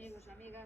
amigos, amigas,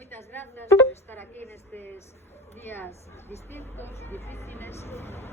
moitas grazas por estar aquí nestes días distintos, difíciles.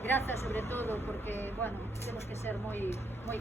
Grazas sobre todo porque, bueno, temos que ser moi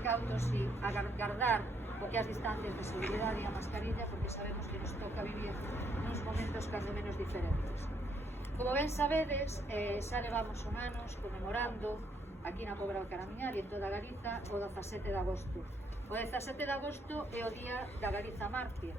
cautos e agardar o que as distancias de seguridade e a mascarilla, porque sabemos que nos toca vivir nuns momentos cando menos diferentes. Como ben sabedes, xa levamos un anos conmemorando aquí na Pobra do Caramiñal e en toda Galiza o 17 de agosto. O 17 de agosto é o día da Galiza mártir.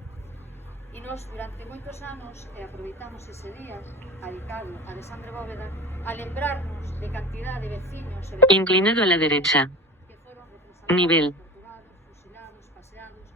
E nos, durante moitos anos, aproveitamos ese día dedicado a Alexandre Bóveda a lembrarnos de cantidad de veciños e vecinas inclinado a la derecha, que foron represados, nivel, torturados, fusilados, paseados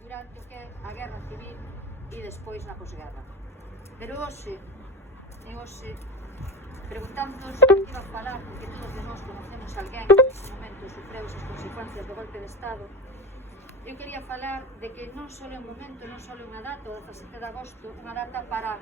durante o que é a Guerra Civil e despois na posguerra. Pero hoxe, preguntándonos o que iba a falar, porque todos de nós conocemos alguén que nese momento sufreu esas consecuencias do golpe de Estado, eu quería falar de que non só é un momento, non só é unha data, o 17 de agosto, unha data para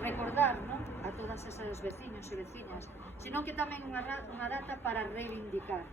recordar, non, a todas esas veciños e veciñas, senón que tamén unha data para reivindicar.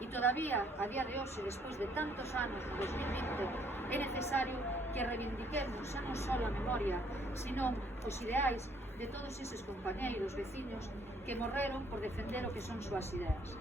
E todavía, a día de hoxe, despois de tantos anos, no 2020, é necesario que reivindiquemos xa non só a memoria, senón os ideais de todos eses compañeiros, veciños, que morreron por defender o que son súas ideas.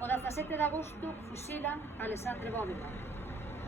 O 17 de agosto fusilan a Alexandre Bóveda.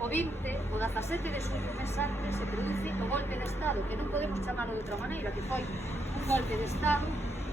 O 17 de xullo, mes antes, se produce o golpe de Estado, que non podemos chamarlo de outra maneira, que foi un golpe de Estado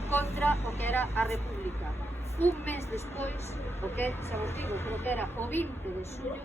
contra o que era a República. Un mes despois, o que, xa vos digo, creo que era o 20 de xullo,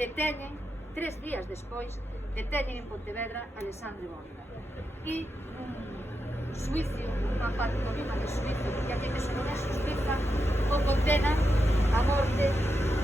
deteñen, 3 días despois, deteñen en Pontevedra a Alexandre Bóveda. E un suicio, unha pantomima de suicio, porque aquí que se non é justiza, o condenan a morte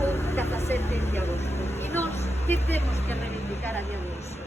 un 17 de agosto. E nós, que temos que reivindicar a día de hoxe?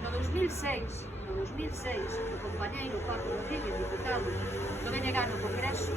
No 2006, o compañeiro Paco Rodríguez, diputado do BNG no Congreso,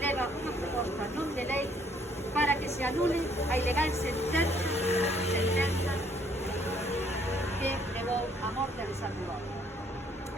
leva unha proposta non de lei para que se anule a ilegal sentenza que levou a morte a Alexandre Bóveda.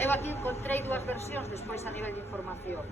Eu aquí encontrei dúas versións despois a nivel de información.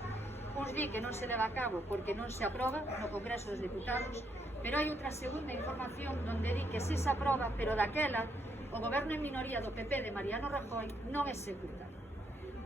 Uns di que non se leva a cabo porque non se aproba no Congreso dos Diputados, pero hai outra segunda información onde di que se aproba, pero daquela o goberno en minoría do PP de Mariano Rajoy non executa.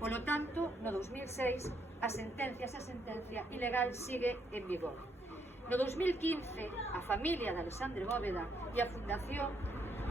Polo tanto, no 2006, esa sentencia ilegal sigue en vigor. No 2015, a familia de Alexandre Bóveda e a Fundación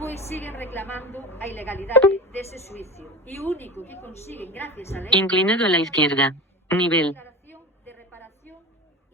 pois siguen reclamando a ilegalidade dese suicio. E o único que consiguen, gracias a lei, inclinado a la izquierda, nivel, declaración de reparación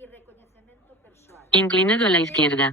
e recoñecemento persoal. inclinado a la izquierda,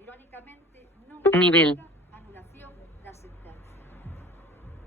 Irónicamente, non nivel, anulación da sentencia.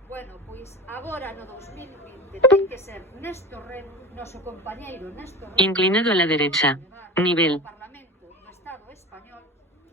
Bueno, pois agora no 2020 ten que ser Néstor Rego, noso compañeiro Néstor Rego, inclinado a la derecha, nivel, o Parlamento do Estado español,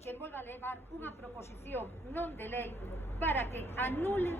que volva a levar unha proposición non de lei para que anulen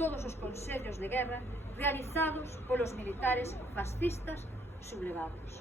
todos os consellos de guerra realizados polos militares fascistas sublevados.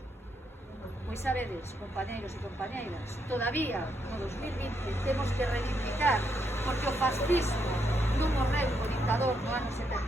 Pois sabedes, compañeiros e compañeiras, todavía no 2020 temos que reivindicar, porque o fascismo non morreu co dictador no ano 75.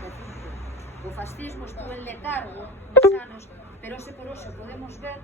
O fascismo estuvo en letargo uns anos, pero hoxe por hoxe podemos ver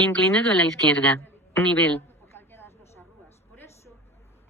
inclinado a la izquierda, nivel, por eso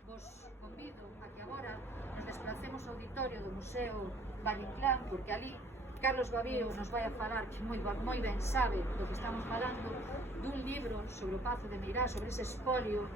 vos convido a que agora nos desplacemos ao auditorio do Museo Valle Inclán, porque ali Carlos Bavío nos vai a falar, que moi ben sabe do que estamos falando, dun libro sobre o Pazo de Meirás, sobre ese espolio,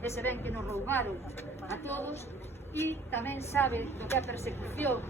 ese ben que nos roubaron a todos, e tamén sabe do que é a persecución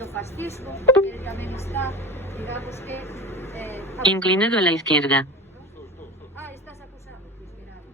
do fascismo, que tamén está, digamos que... inclinado a la izquierda, Estás acusando, pois mirad,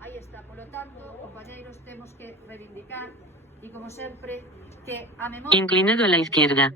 aí está. Polo tanto, compañeiros, temos que reivindicar, e como sempre, que a memoria... inclinado a la izquierda,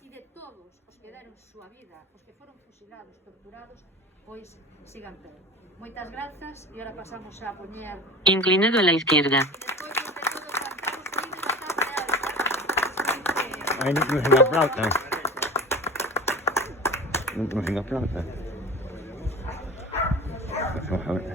e de todos os que deron súa vida, os que foron fusilados, torturados, pois sigan pé. Moitas grazas, e ahora pasamos a poñer... inclinado a la izquierda. Despois, entre todos, cantamos o himno bastante alto. Ay, no se me aplauda. No se me aplauda. Vamos a ver.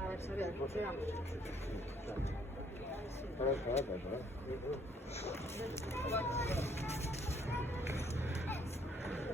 A ver, Xavier, quedamos.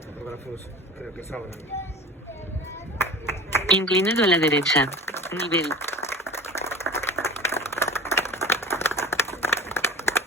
Fotógrafos creo que sobran. Inclinado a la derecha, nivel,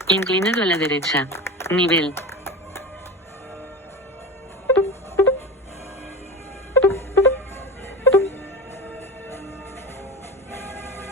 Inclinado a la derecha. Nivel.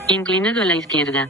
Inclinado a la izquierda.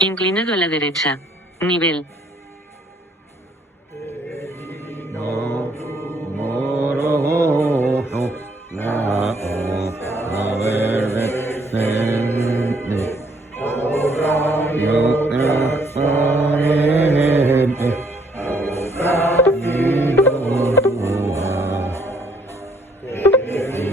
Inclinado a la derecha. Nivel. No, moroso, la hoja verde, yo transparente,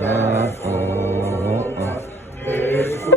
las hojas de su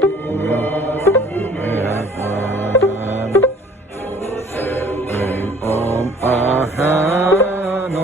compasano,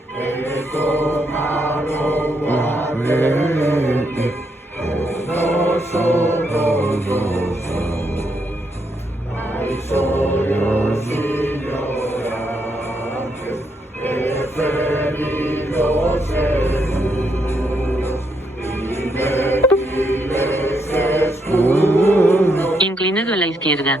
Inclinado a la izquierda.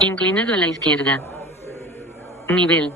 Inclinado a la izquierda. Nivel.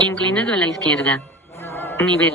Inclinado a la izquierda. Nivel.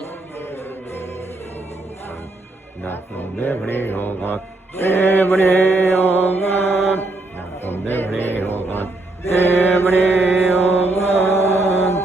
Nación de Breogán, de Breogán, nación de Breogán, de Breogán.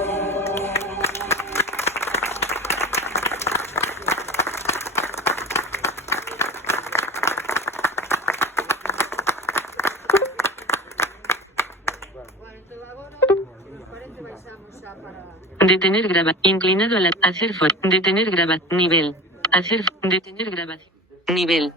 Detener grabar. Inclinado a la. Hacer for. Detener grabar. Nivel. Hacer. Detener grabación. Nivel.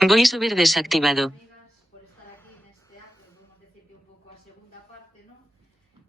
VoiceOver desactivado. Por estar aquí neste acto, podemos decir que un pouco a segunda parte, non?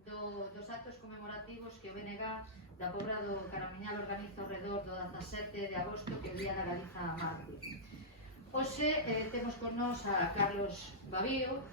Dos actos conmemorativos que o BNG da Pobra do Caramiñal organiza ao redor do 17 de agosto, que é o Día da Galiza Mártir. Hoxe temos con nós a Carlos Babío.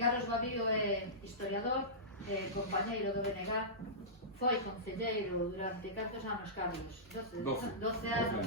Carlos Babío é historiador, compañeiro do BNG, foi concelleiro durante cantos anos, Carlos? 12 anos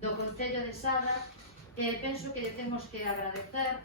do Concello de Sada. Penso que lle temos que agradecer,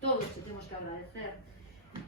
todos lle temos que agradecer,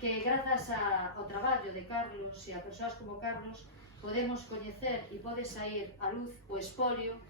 que grazas ao traballo de Carlos e a persoas como Carlos podemos coñecer e pode sair a luz o espolio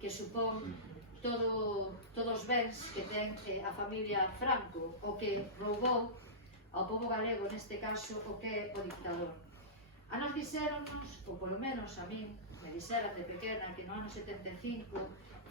que supón todos os bens que ten a familia Franco, o que roubou ao pobo galego, neste caso, o que é o dictador. A nos dixéronnos, ou polo menos a min, me dixeran de pequena que no ano 75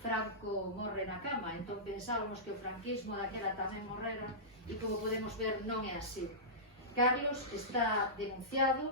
Franco morre na cama, entón pensábamos que o franquismo daquela tamén morrera, e como podemos ver non é así. Carlos está denunciado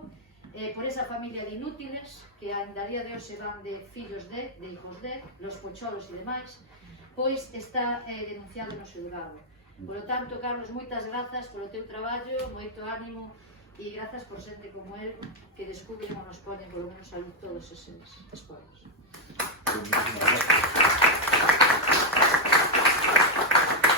por esa familia de inútiles que ainda a día de hoxe van de fillos de hijos de, los pocholos e demais, pois está denunciado no xulgado. Por lo tanto, Carlos, moitas grazas polo teu traballo, moito ánimo e grazas por xente como el que descubren ou nos ponen polo menos a luz todos eses espolios.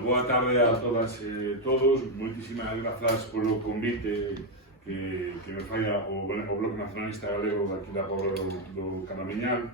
Boa tarde a todas e todos. Moitísimas grazas polo convite que que me falla o Bloque Nacionalista Galego aquí da Pobra do Caramiñal.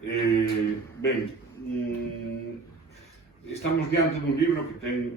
Ben, estamos diante dun libro que ten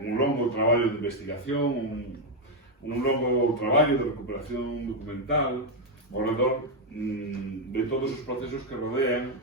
un longo traballo de investigación, un longo traballo de recuperación documental ao redor de todos os procesos que rodean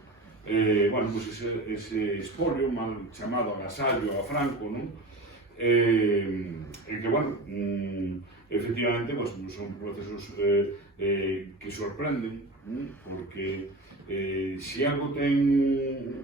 pues ese espolio mal chamado agasallo a Franco, non? Que, bueno, efectivamente, pues, son procesos que sorprenden, porque si algo ten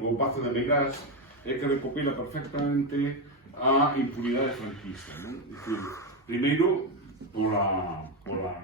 o Pazo de Meirás é que recopila perfectamente a impunidade franquista, non? É dicir, primeiro, pola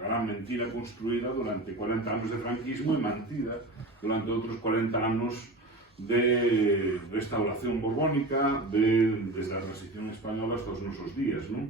gran mentira construída durante 40 anos de franquismo e mantida durante outros 40 anos de restauración borbónica desde a transición española hasta os nosos días, non?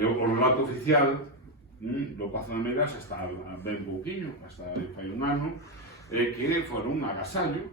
O relato oficial do Pazo de Meirás hasta ben pouquiño, hasta fai un ano, que foron un agasallo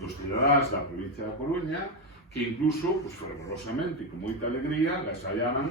dos cidadáns da provincia da Coruña que incluso, fervorosamente e con moita alegría, agasallaran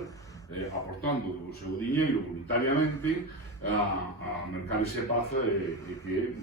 aportando o seu diñeiro voluntariamente a mercar ese pazo e que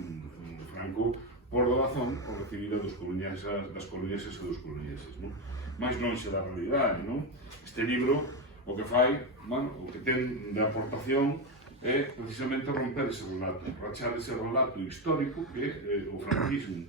Franco por doazón o recibida das coruñesas e dos coruñeses, non? Mais lonxe da realidade, non? Este libro o que fai, bueno, o que ten de aportación é precisamente romper ese relato, rachar ese relato histórico que o franquismo,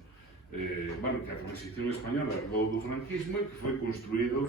bueno, que a transición española herdou do franquismo e que foi construído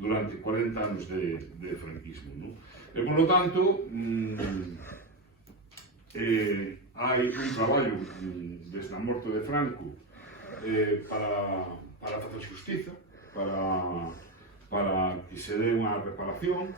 durante 40 anos de franquismo, non? E, por lo tanto, hai un traballo desde a morte de Franco para facer xustiza, para que se dé unha reparación,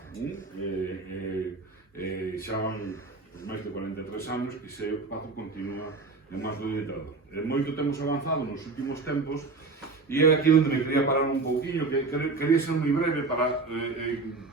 xa van máis de 43 anos que ese pazo continúa en máis do ditador. Moito temos avanzado nos últimos tempos e é aquí onde me quería parar un pouquinho, que quería ser moi breve para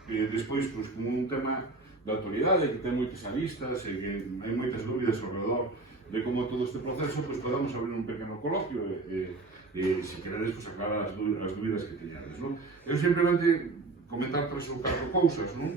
que despois, como un tema de autoridade que ten moitas aristas e que hai moitas dúbidas ao redor de como todo este proceso, podamos abrir un pequeno coloquio e se queredes aclarar as dúbidas que teñades, non? Eu simplemente comentar 3 ou 4 cousas, non?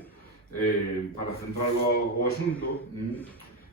Para centrar o asunto,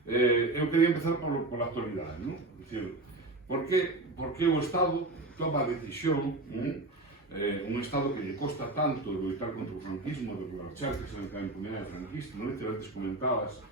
eu quería empezar pola actualidade, non? Dicir, por que o Estado toma a decisión, un Estado que lle costa tanto de loitar contra o franquismo, de rachar que se a impunidade franquista, non? E antes comentabas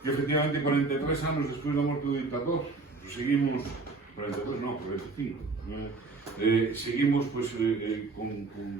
que efectivamente 43 anos despois da morte do dictador seguimos, 43 non, 45, seguimos con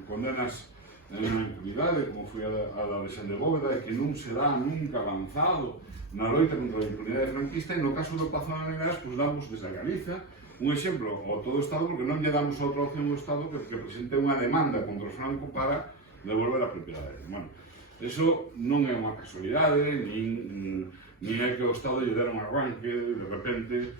condenas na impunidade, como foi a da Alexandre Bóveda, e que non se dá nunca avanzado na loita contra a impunidade franquista, e no caso do Pazo de Meirás, damos desde a Galiza un exemplo ao todo o Estado, porque non lle damos outra opción ao Estado que presente unha demanda contra o Franco para devolver a propiedade. Bueno, eso non é unha casualidade, nin é que o Estado lle dera un arranque de repente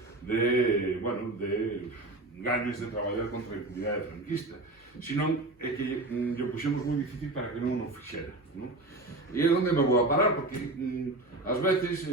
de ganes de traballar contra a impunidade franquista, senón é que lle puxemos moi difícil para que non o fixera, non? E é onde me vou a parar, porque ás veces,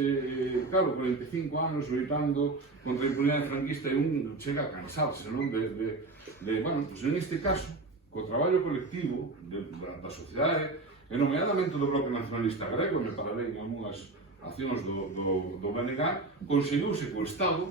claro, 45 anos loitando contra a impunidade franquista e un chega a cansarse, non? Bueno, pues en este caso, co traballo colectivo da sociedade, e nomeadamente do Bloque Nacionalista Galego, me pararei en algunhas accións do BNG, conseguiuse que o Estado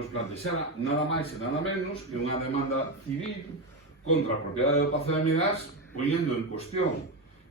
plantexara nada máis e nada menos que unha demanda civil contra a propiedade do Pazo de Meirás, poñendo en cuestión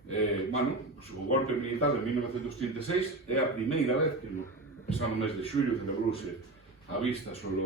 o golpe militar de 1936. É a primeira vez que no pasado mes de xullo celebrouse a vista sobre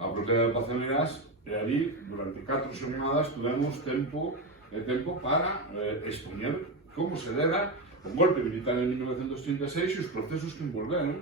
a propiedade do Pazo de Meirás, e ali durante 4 semanas tivemos tempo para expoñer como se dera o golpe militar en 1936 e os procesos que envolveron,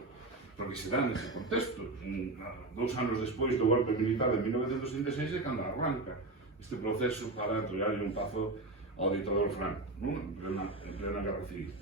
porque se dan nese contexto. 2 anos despois do golpe militar de 1936 é cando arranca este proceso para entregarlle un pazo ao dictador Franco, en plena guerra civil.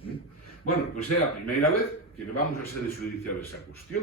Bueno, pois é a primeira vez que levamos a sede judicial esa cuestión,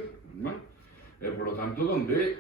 e, por lo tanto, donde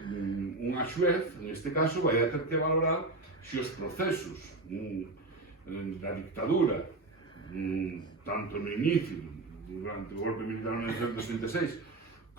unha xuez, neste caso, vai a ter que valorar se os procesos da dictadura, tanto no inicio, durante o golpe militar en 1936,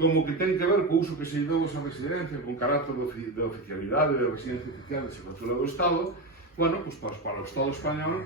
como que ten que ver co uso que se deu esa residencia con carácter de oficialidade, de residencia oficial de xefatura do Estado, bueno, pues para o Estado español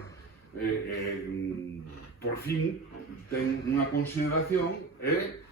por fin ten unha consideración e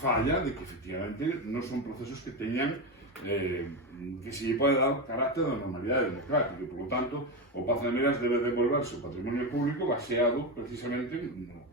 falla de que efectivamente non son procesos que teñan que se lle pode dar carácter de normalidade democrática e, por lo tanto, o Pazo de Meirás debe devolverse o patrimonio público baseado precisamente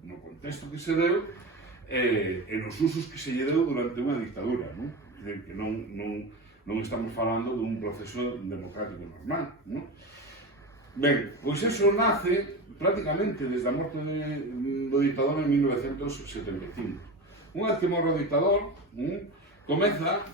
no contexto que se deu e nos usos que se lle deu durante unha dictadura, non? Que non estamos falando dun proceso democrático normal, non? Ben, pois eso nace prácticamente desde a morte do dictador en 1975. Unha vez que morre o dictador, comeza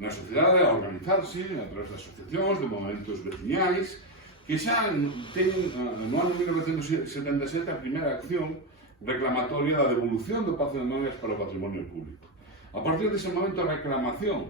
na sociedade a organizarse a través de asociacións, de movimentos veciñais, que xa teñen no ano 1977 a primeira acción reclamatoria da devolución do Pazo de Meirás para o patrimonio público. A partir dese momento, a reclamación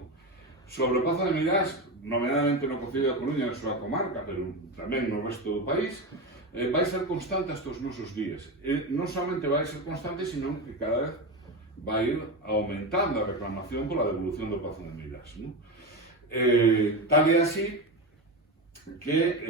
sobre o Pazo de Meirás, nomeadamente no Concello da Coruña, na súa comarca, pero tamén no resto do país, vai ser constante hasta os nosos días. E non somente vai ser constante, sino que cada vez vai ir aumentando a reclamación pola devolución do Pazo de Meirás. Tal é así que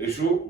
eso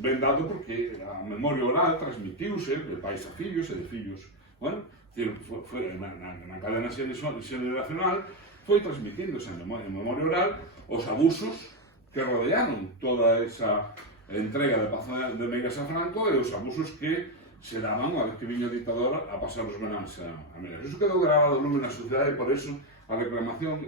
ben dado porque a memoria oral transmitiuse de pais a fillos e de fillos. Bueno, na cadena xeneracional foi transmitíndose en memoria oral os abusos que rodearon toda esa entrega de Pazo de Meirás a Franco e os abusos que se daban a vez que viña o dictador a pasar os venáns a Meirás. Iso quedou grabado lume na sociedade e por eso a reclamación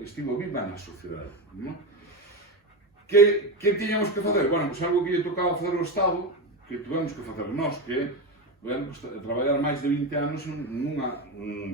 estivo viva na sociedade. Que tiñamos que facer? Bueno, pois algo que lle tocaba facer o Estado, que tuvemos que facer nós, que traballar máis de 20 anos nun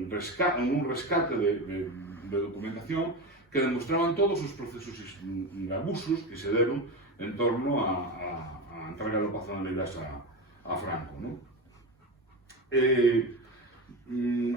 rescate de documentación que demostraban todos os procesos de abusos que se deron en torno a entrega do Pazo de Meirás a Franco.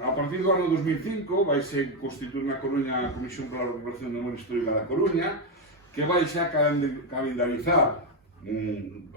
A partir do ano 2005 vaise constituir na Coruña a Comisión para a Recuperación da Memoria Histórica da Coruña, que vai xa calendarizar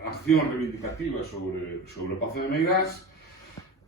accións reivindicativas sobre o Pazo de Meirás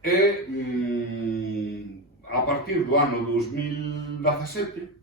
e a partir do ano 2017,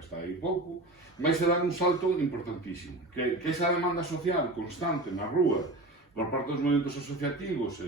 está aí pouco, vai se dar un salto importantísimo, que esa demanda social constante na rúa por parte dos movimentos asociativos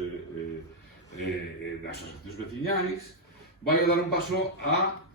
das asociacións veciñais vai a dar un paso a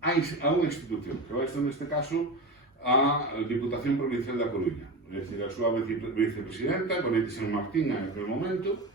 unha institución, que vai ser neste caso a Diputación Provincial da Coruña, é dicir, a súa vicepresidenta, Bonete San Martín, en aquel momento,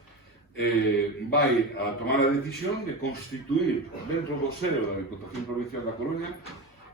vai a tomar a decisión de constituir dentro do seo da Diputación Provincial da Coruña.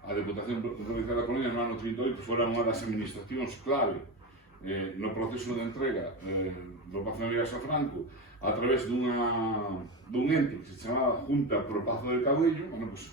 A Diputación Provincial da Coruña no ano 38 fora unha das administracións clave no proceso de entrega do Pazo de Meirás a Franco a través dun ente que se chamaba Junta pro Pazo de Caudillo. Bueno, pues,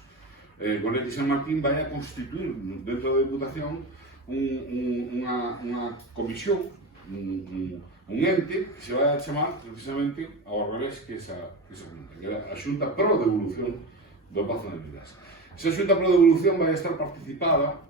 Bonete San Martín vai a constituir dentro da Diputación unha comisión, un ente que se vai a chamar precisamente ao revés que esa Junta, que era a Xunta pro Devolución do Pazo de Meirás. Esa Xunta pro Devolución vai a estar participada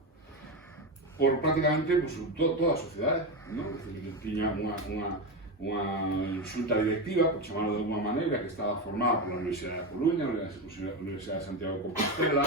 por prácticamente toda a sociedade, non? Tiña unha xunta directiva, por chamarlo de alguma maneira, que estaba formada pola Universidade da Coruña, a Universidade de Santiago de Compostela,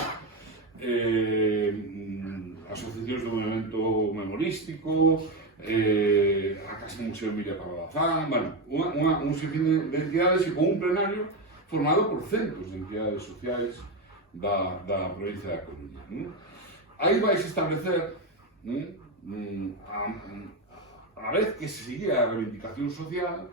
asociacións do movimento memorístico, a Casa Museo Emilia Parradazán, un sinfín de entidades e con un plenario formado por centros de entidades sociais da provincia da Coruña. Aí vais establecer, a vez que se seguía a reivindicación social,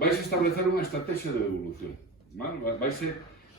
vais establecer unha estrategia de devolución. Vais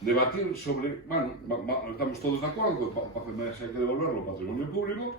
debatir sobre, estamos todos de acordo que o Pazo de Meirás hai que devolverlo ao patrimonio público,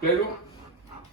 pero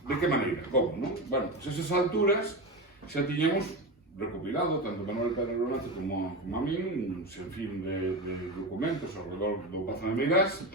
de que maneira? Como? Bueno, pues esas alturas xa tiñamos recopilado, tanto Manuel Pérez Lorenzo como a min, un sinfín de documentos ao redor do Pazo de Meirás.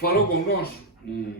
Falou con nós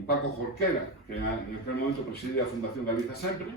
Paco Jorquera, que en aquel momento presidía a Fundación Galiza Sempre,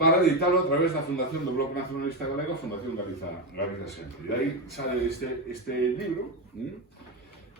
para editarlo a través da Fundación do Bloque Nacionalista Galego, Fundación Galiza Sempre. E aí sale este libro,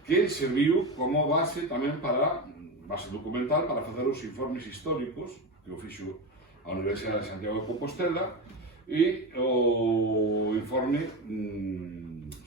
que serviu como base tamén para, base documental, para facer os informes históricos, que o fixo a Universidade de Santiago de Compostela, e o informe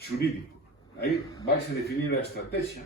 xurídico. Aí vais a definir a estrategia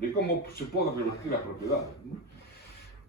de como se pode revertir a propiedade.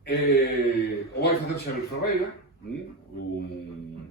O vai facer Xavier Ferreira, un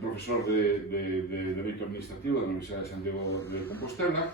profesor de Dereito Administrativo da Universidade de Santiago de Compostela,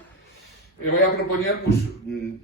e vai a propoñer,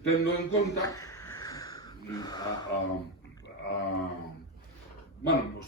tendo en conta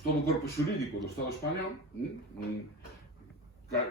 todo o corpo xurídico do Estado español,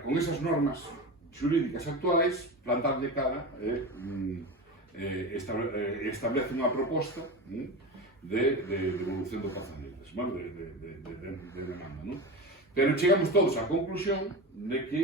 con esas normas xurídicas actuais, plantarlle cara establece unha proposta de devolución do Pazo de Milas, de demanda, non? Pero chegamos todos á conclusión de que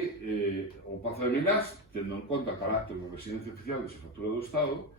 o Pazo de Milas, tendo en conta o carácter de residencia oficial de xefatura do Estado,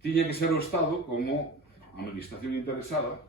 tiña que ser o Estado como administración interesada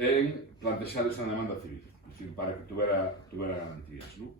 en plantexar esa demanda civil, es decir, para que tuvera garantías, non?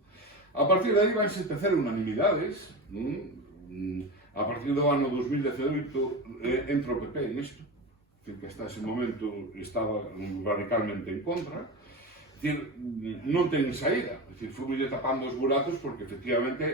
A partir de aí van se tecer unanimidades, a partir do ano 2018 entra o PP en isto, que hasta ese momento estaba radicalmente en contra. Es decir, non ten saída, es decir, foi tapando os buratos porque efectivamente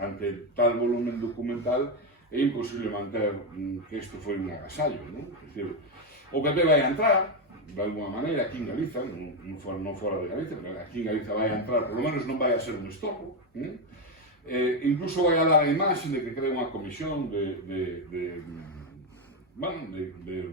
ante tal volumen documental é imposible manter que isto foi un agasallo, non? Es decir, o PP vai entrar, de alguma maneira, aquí en Galiza, non fora de Galiza, pero aquí en Galiza vai entrar, polo menos non vai a ser un estorbo, incluso vai a dar a imaxe de que crea unha comisión de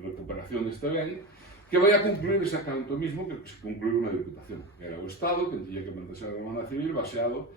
recuperación deste ben, que vai a concluir exactamente o mismo que se concluiu na Diputación, que era o Estado que tiña que plantear a demanda civil baseado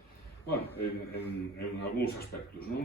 en algúns aspectos do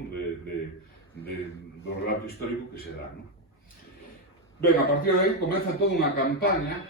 relato histórico que se dá. Ben, a partir de aí comeza toda unha campaña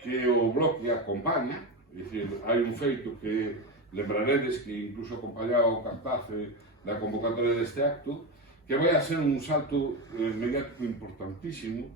que o Bloque acompaña, é dicir, hai un feito que lembraredes que incluso acompañaba o cartaz da convocatoria deste acto, que vai a ser un salto mediático importantísimo,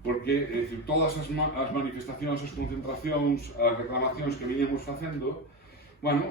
porque todas as manifestacións, as concentracións, as reclamacións que viñemos facendo,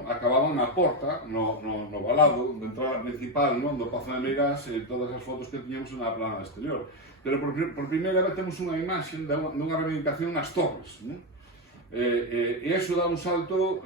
acababan na porta, no valado de entrada principal do Pazo de Meirás, todas as fotos que tiñamos na plana exterior. Pero por primeira vez temos unha imaxe dunha reivindicación nas torres, e iso dá un salto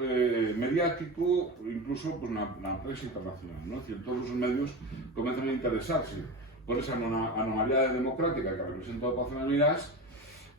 mediático incluso na prensa internacional, todos os medios comezan a interesarse por esa anomalidade democrática que representa o Pazo de Meirás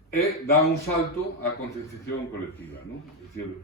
e dá un salto á concienciación colectiva, é dicir,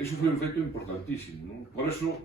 iso foi un feito importantísimo, por eso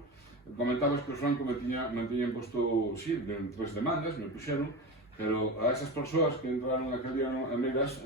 comentabas que os Franco me tiñan posto, sí, 3 demandas, me puxeron, pero a esas persoas que entraron aquel día en Meirás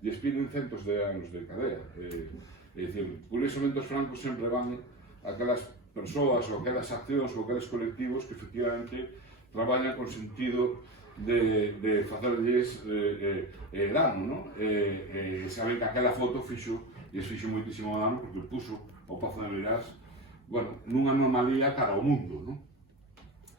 lles piden centos de anos de cadea. É dicir, curiosamente os francos sempre van a aquelas persoas ou aquelas accións ou aqueles colectivos que efectivamente traballan con sentido de facerlles dano, saben que aquela foto fixo moitísimo dano porque puso o Pazo de Meirás nunha anomalía cara ao mundo.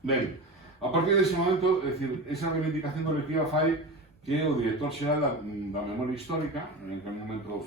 Ben, a partir dese momento, é dicir, esa reivindicación colectiva fai que o director xeral da Memoria Histórica, en aquel momento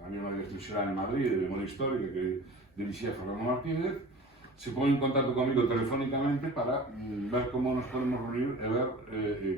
había unha dirección xeral en Madrid de Memoria Histórica que dirixía Fernando Martínez, se pone en contacto comigo telefónicamente para ver como nos podemos reunir e ver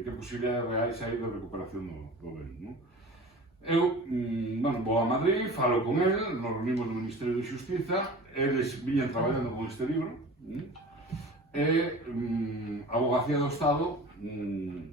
que posibilidades reais hai de recuperación do ben. Eu, vou a Madrid, falo con el, nos reunimos no Ministerio de Xustiza, eles viñan traballando con este libro, e a Abogacía do Estado,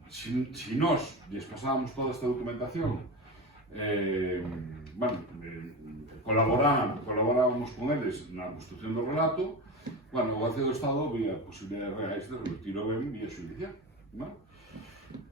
se nós lles pasábamos toda esta documentación, colaborábamos con eles na construción do relato, a Abogacía do Estado vía posibilidades reais de revertir o ben vía xudicial.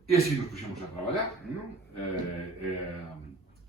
E así nos puxemos a traballar.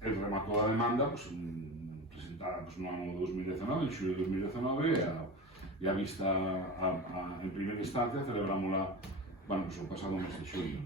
El rematou a demanda presentada no ano 2019, en xullo de 2019, e a vista en primeira instancia celebrámola o pasado mes de xullo.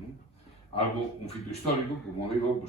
Un fito histórico, como digo,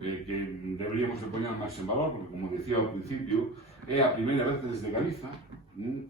que deberíamos de poñer máis en valor, porque, como decía ao principio, é a primeira vez desde Galiza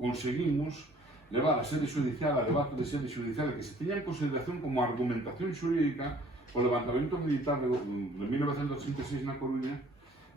conseguimos levar a sede judicial, a debate de sede judicial, que se tiña en consideración como argumentación xurídica o levantamento militar de 1986 na Coruña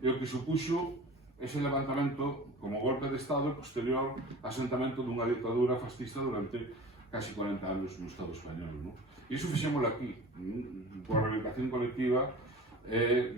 e o que supuxo ese levantamento como golpe de Estado e posterior asentamento dunha dictadura fascista durante casi 40 anos no Estado español. E iso fixémoslo aquí, por reivindicación colectiva e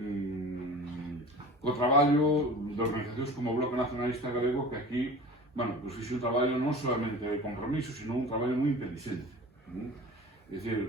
co traballo de organizacións como o Bloque Nacionalista Galego, que aquí fixe un traballo non solamente de compromiso, sino un traballo moi inteligente. É dicir,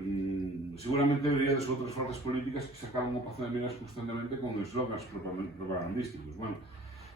seguramente veríades outras forzas políticas que sacaban o Pazo de Meirás constantemente con eslogans propagandísticos. Bueno,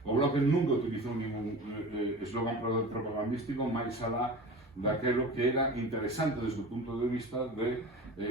o Bloque nunca utilizou ningún eslogan propagandístico máis alá daquelo que era interesante desde o punto de vista de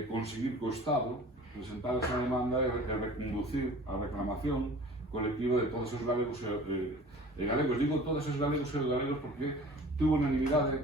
conseguir que o Estado presentar esa demanda e reconducir a reclamación colectiva de todos os galegos e galegos. Digo todos os galegos e galegos porque tuvo unanimidade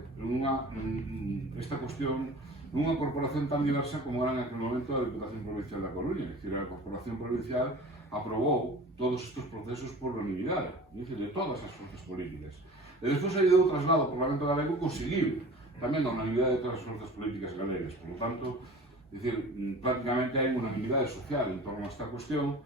esta cuestión nunha corporación tan diversa como era en aquel momento a Diputación Provincial da Coruña. É dicir, a Corporación Provincial aprobou todos estes procesos por unanimidade, de todas as forzas políticas. E despois aí do traslado ao Parlamento Galego conseguiu tamén a unanimidade de todas as forzas políticas galegas. Por lo tanto, é dicir, prácticamente hai unanimidade social en torno a esta cuestión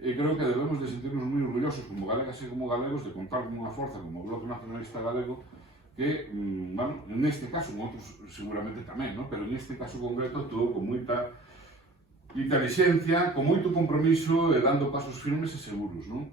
e creo que debemos de sentirnos moi orgullosos como galegas e como galegos de contar con unha forza como o Bloque Nacionalista Galego que, bueno, en este caso, con outros seguramente tamén, ¿no? Pero en este caso concreto todo con moita inteligencia, con moito compromiso e dando pasos firmes e seguros, ¿no?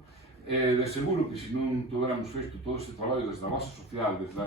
De seguro que se non tuviéramos feito todo este traballo desde a base social, desde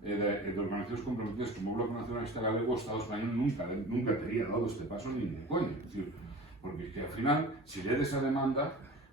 de organizacións comprometidas como o Bloque Nacionalista Galego, o Estado español nunca teria dado este paso ni de coña, porque que ao final, se ledes a demanda,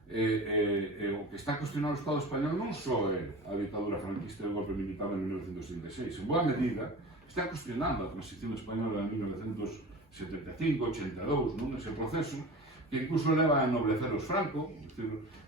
o que está cuestionado o Estado español non só é a ditadura franquista e o golpe militar en 1966, en boa medida está cuestionando a transición española en 1975-82, non? Ese proceso que incluso leva a ennoblecer os Franco,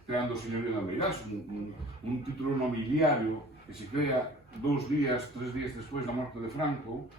creando o señorío de Meirás, un título nobiliario que se crea 3 días despois da morte de Franco,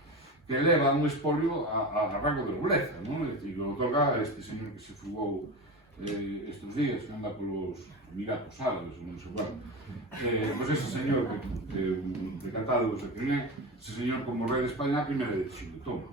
que leva un espolio a rango de nobleza, non? É dicir, o otorga a este señor que se fugou estes días, que anda polos Emiratos Árabes, non sei qual. Pois ese señor decatado de Crimea, ese señor como rei de España, a primeira decisión de toma.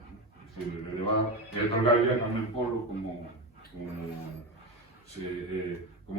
É dicir, le otorgaría a Carmen Polo como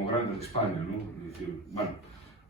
grande de España, non? É dicir, bueno,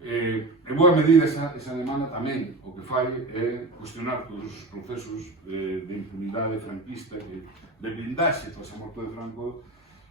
en boa medida esa demanda tamén o que fai é cuestionar todos os procesos de impunidade franquista, de blindaxe tras a morte de Franco,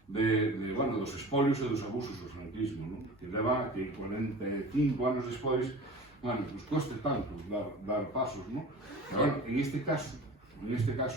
dos espolios e dos abusos do franquismo, non? Que leva a que 45 anos despois, pues coste tanto dar pasos, non? Pero, bueno, en este caso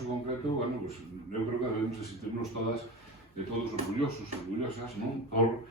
concreto, pues eu creo que debemos de sentirnos todos orgullosos e orgullosas, non? Por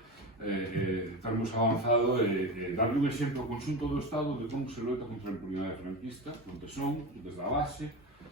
termos avanzado e darle un exemplo ao conxunto do Estado de como se loita contra a impunidade franquista, con tesón, desde a base,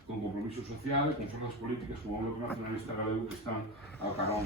con compromiso social e con forzas políticas como o Bloque Nacionalista Galego que están ao carón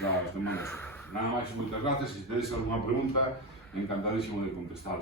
das demandas. Nada máis, moitas gracias. Se tedes alguna pregunta, encantadísimo de contestar.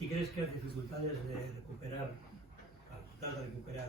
Ti crees que as dificultades de recuperar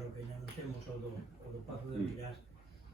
o que xa non temos o do Pazo de Meirás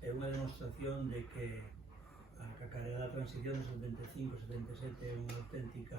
é unha demostración de que a carreira da transición de 75-77 é unha auténtica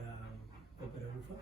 ópera bufa?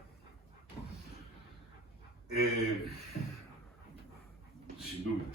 Sin dúbida.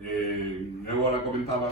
Eu agora comentaba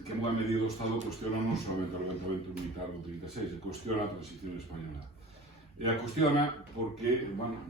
que en boa medida o Estado cuestiona non somente o levantamiento militar do 36, cuestiona a transición española. E a cuestiona porque, bueno,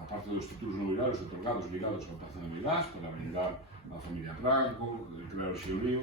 aparte dos títulos nobiliarios otorgados ligados ao Pazo de Meirás para brindar a familia Franco, crear o xeolío,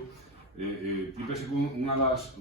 típese que unha das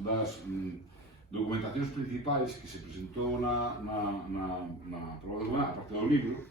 documentacións principais que se presentou na probadora, a parte do libro,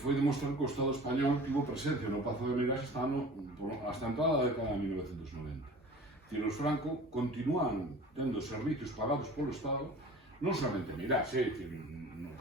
foi demostrar que o Estado español tivo presencia no Pazo de Meirás hasta a entrada da década de 1990. Que os Franco continúan tendo servicios pagados polo Estado, non somente Meirás,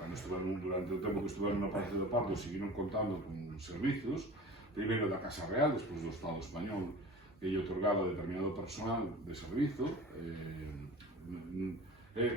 durante o tempo que estiveron no Palacio do Pardo seguiron contando con servicios, primeiro da Casa Real, despois do Estado español, que lle otorgaba determinado personal de servizo.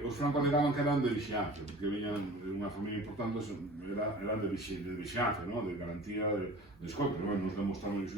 Os Franco alegaban que eran de vixiancia, porque viñan unha familia importante, eran de vixiancia, de garantía de escolta, pero nos demostramos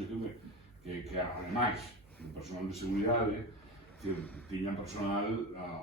que ademais, o personal de seguridade, tiñan personal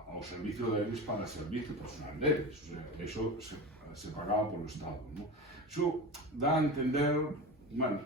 ao servicio deles para servicio personal deles, o sea, eso se pagaba polo Estado, ¿no? Eso dá a entender, bueno,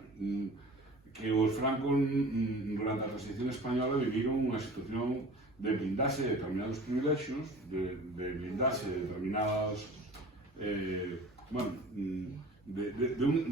que os Franco durante a transición española viviron unha situación de blindaxe de determinados privilexios, de blindaxe de determinados, de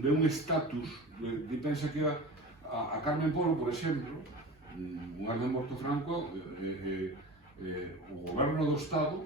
un estatus, de pensa que a Carmen Polo, por exemplo, unha vez morto Franco, o goberno do Estado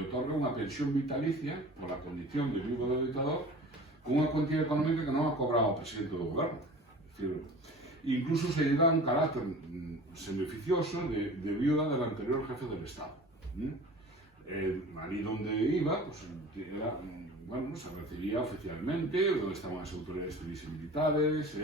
otorga unha pensión vitalicia pola condición de viudo do ditador con unha cuantía económica que non a cobraba o presidente do goberno. Incluso se lle dá un carácter semioficioso de viuda del anterior jefe del Estado. Allí donde iba, pues, era, bueno, se recibía oficialmente, donde estaban as autoridades civiles e militares.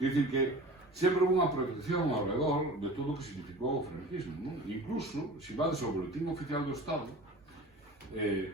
Quiere decir que sempre hubo unha protección alrededor de todo o que significou o franquismo, ¿no? Incluso, se vades ao boletín oficial do Estado,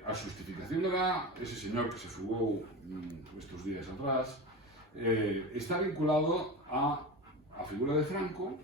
a justificación que dá ese señor que se fugou estes días atrás, está vinculado a figura de Franco,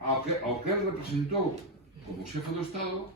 ao que él representou como xefe do Estado,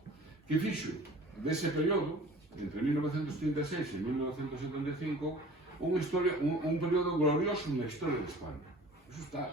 que fixo dese período, entre 1936 e 1975, un período glorioso na historia de España. Eso está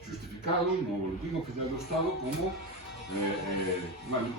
justificado no boletín oficial do Estado como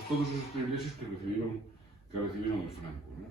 todos os privilegios que recibiron os Franco, ¿no?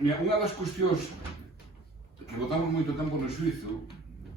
Unha das cuestións que botamos moito tempo no xuizo,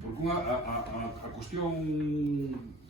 porque a cuestión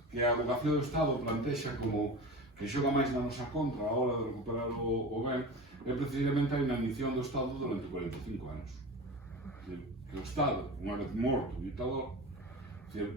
que a Avogacía do Estado plantexa como que xoga máis na nosa contra a hora de recuperar o ben é precisamente a inanición do Estado durante 45 anos. Que o Estado, unha vez morto o ditador,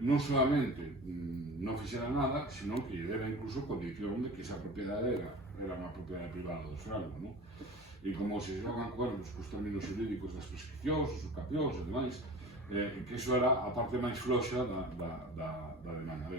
non solamente non fixera nada, sino que lle dera incluso condición de que esa propiedade era unha propiedade privada do Franco, ¿no? E como se xogan acordos cos términos jurídicos das prescripcións, os usucapións e demais, que iso era a parte máis floxa da demanda.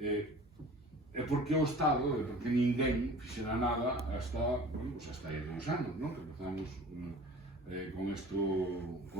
É porque o Estado, é porque ninguén fixera nada hasta aí 2 anos, ¿no? Que empezamos con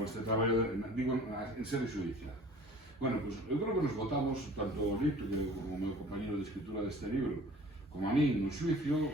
este traballo, digo, en sede judicial. Bueno, pues eu creo que nos votamos, tanto o Lito como o meu compañero de escritura deste libro, como a mí, no xuicio.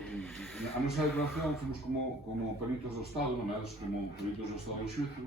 A nosa declaración fomos como peritos do Estado, nomeados como peritos do Estado do xuicio.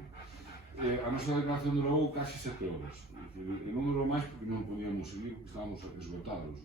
A nosa declaración durou casi 7 horas. E non durou máis porque non podíamos seguir, porque estábamos esgotados,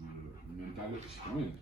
mental e físicamente.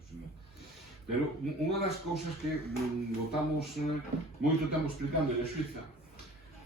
Pero unha das cousas que botamos moito tempo explicando a Xuiza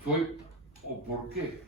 foi o porqué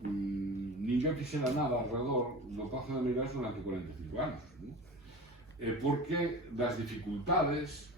ninguén fixera nada alrededor do Pazo de Meirás durante 45 anos. Porqué das dificultades,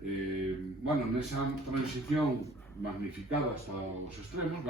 nesa transición magnificada hasta os extremos,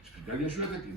explicaría a Xuiza que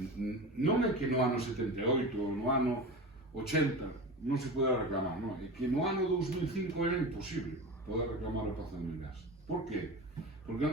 non é que no ano 78 ou no ano 80 non se pode reclamar, non? É que no ano 2005 era imposible poder reclamar o Pazo de Meirás. Por qué? Porque,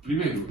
primeiro,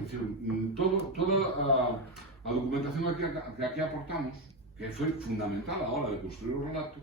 toda a documentación que aquí aportamos, que foi fundamental a hora de construir o relato,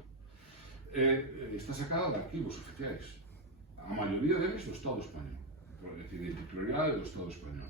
está sacada de arquivos oficiais. A maioría deles do Estado español, é dicir, de titularidade do Estado español.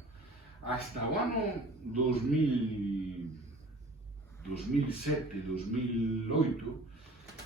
Hasta o ano 2007, 2008,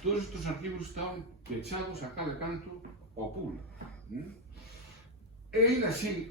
todos estes arquivos estaban pechados a cada canto ao público. E ainda así,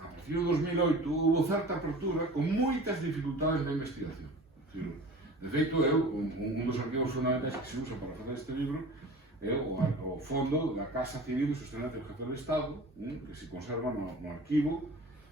a partir do 2008, houve certa apertura con moitas dificultades na investigación. De feito, un dos arquivos fundamentais que se usa para facer este libro é o fondo da Casa Civil de Sostenencia do Jefe do Estado, que se conserva no arquivo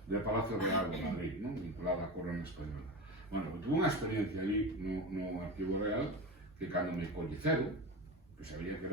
do Palacio Real de Madrid, vinculado á Corona Española. Bueno, tuve unha experiencia ali no Arquivo Real que cando me coñeceron, que sabía que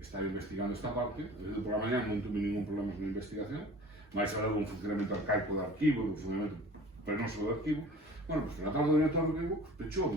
estaba investigando esta parte, desde por la mañana non tuve ningún problema con a investigación, máis algo un funcionamento arcaico do arquivo, un funcionamento penoso do arquivo. Bueno, pues que na tarde do director do arquivo pechou o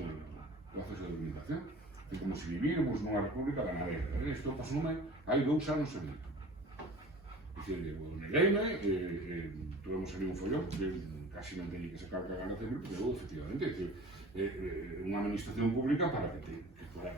proceso de documentación. É como se vivíramos nunha república ganadera. Isto pasoume hai 2 anos e medio. Dicir, negueime, tuvemos ali un follón, porque casi non teñi que sacar cagar a civil, pero efectivamente, unha administración pública para que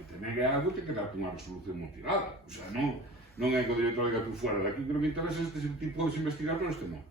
te negue algo te que darte unha resolución motivada. O sea, non é que o director diga tú fuera de aquí, que non me interesa este tipo de investigar, pero este non.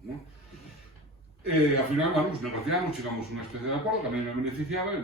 Ao final, bueno, negociamos, chegamos a unha especie de acordo que a mí me beneficiaba,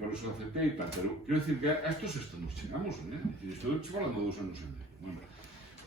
por eso aceptei e tal, pero quero dicir que a estos nos chegamos, estou falando 2 anos e medio.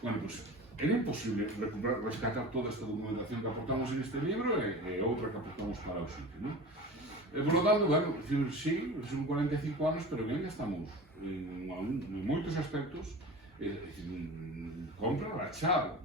Bueno, pues era imposible rescatar toda esta documentación que aportamos en este libro e outra que aportamos para o sitio, non? Por lo tanto, bueno, sí, son 45 anos, pero que ainda estamos en moitos aspectos, compra, rachar,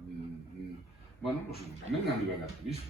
bueno, pues tamén a nivel de activismo.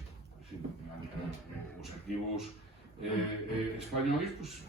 Os arquivos españoles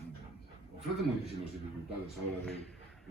ofrecen moitísimas dificultades a hora de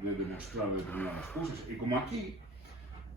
de demostrar determinadas cousas. E como aquí,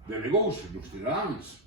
delegouse nos cidadáns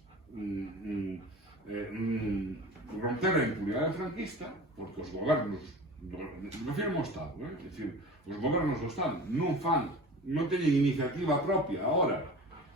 romper a impunidade franquista, porque os gobernos, refirmo ao Estado, é dicir, os gobernos do Estado non teñen iniciativa propia ahora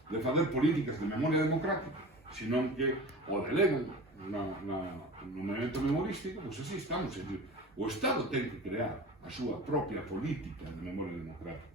de fazer políticas de memoria democrática, senón que o delegan no movimento memorístico, pois así estamos. É dicir, o Estado ten que crear a súa propia política de memoria democrática.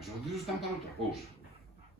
As asociacións están para outra cousa.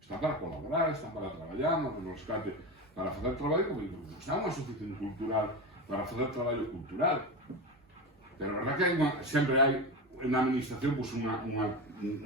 Están para colaborar, están para traballar, no rescate, para facer traballo, como está unha asociación cultural para facer traballo cultural. Pero a verdad que sempre hai na administración pues, un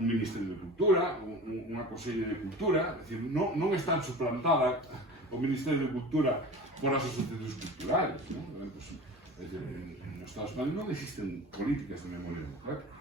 Ministerio de Cultura, unha Consellería de Cultura, é dicir, non está suplantada o Ministerio de Cultura por as asociacións culturales, ¿no? Pues, é dicir, no Estado español non existen políticas de memoria democrática.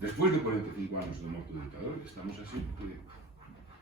Despois de 45 anos de morte do dictador, estamos así, porque...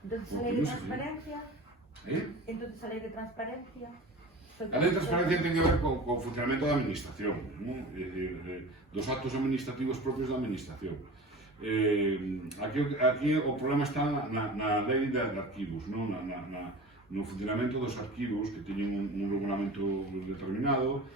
Entonces, a lei de transparencia? Entonces, a lei de transparencia? A lei de transparencia ten que ver co funcionamento da administración, ¿no? Dos actos administrativos propios da administración. Aquí o problema está na lei de arquivos, ¿no? No funcionamento dos arquivos que teñen un regulamento determinado,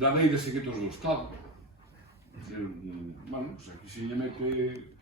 da lei de secretos do Estado. Bueno, pues aquí se lle mete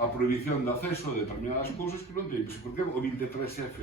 a prohibición de acceso a determinadas cousas que non teñen. Por que o 23F?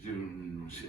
É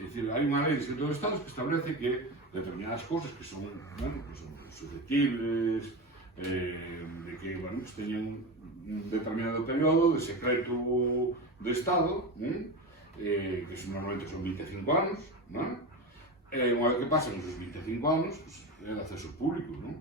dicir, hai unha lei de secretos do Estado que establece que determinadas cousas que son, bueno, que son susceptibles de que, bueno, pues teñen un determinado período de secreto do Estado, que normalmente son 25 anos, non? Unha vez que pasan os 25 anos, pues, é de acceso público, non?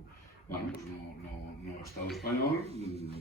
Bueno, pues no Estado español,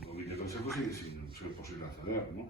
o 23F sigue sin ser posible acceder, non?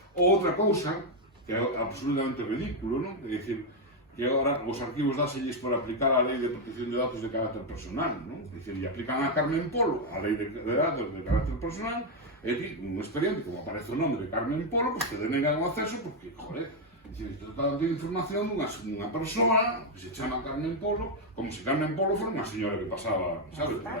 Outra cousa, que é absolutamente ridículo, non? É dicir, que agora os arquivos dáselles por aplicar a lei de protección de datos de carácter personal, non? É dicir, e aplican a Carmen Polo a lei de datos de carácter personal, e ti, un expediente, como aparece o nome de Carmen Polo, pues te denegan o acceso porque, joder, isto está dando información dunha persoa que se chama Carmen Polo, como se Carmen Polo fora unha señora que pasaba, sabes, por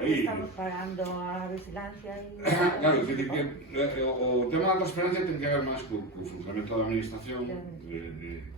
aí. Estamos pagando a vigilancia e... Claro, é dicir, que o tema da transparencia ten que ver máis co funcionamento da administración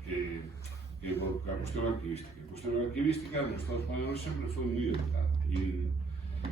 que a cuestión arquivística. A cuestión arquivística no Estado español sempre foi moi delicada e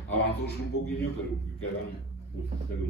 avanzouse un poquinho, pero que queda un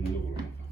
mundo por avanzar.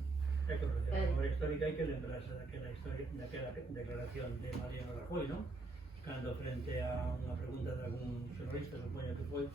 É que a memoria histórica hai que lembrarse daquela declaración de Mariano Rajoy, non? Cando frente a unha pregunta de algún xornalista, supoño que foi,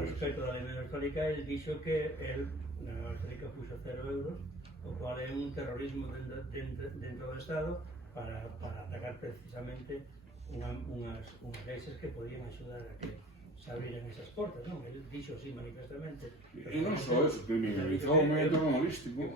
respecto da memoria histórica, el dixo que el, na memoria histórica, puxo 0 euros, o cual é un terrorismo dentro do Estado para atacar precisamente unhas iglesias que podían axudar a que se abriran esas portas, non? El dixo así manifestamente. E non só eso, criminalizou o movimento memorístico.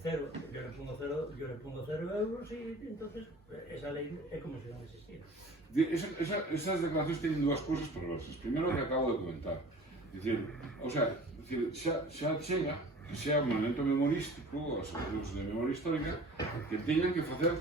Cero, yo le pongo 0 euros e entonces esa lei é como se non existira. Esas declaracións teñen dúas cousas perversas. Primeiro, que acabo de comentar. Dicir, o sea, xa chega que sea o movimento memorístico, as asociacións de memoria histórica, que teñan que facer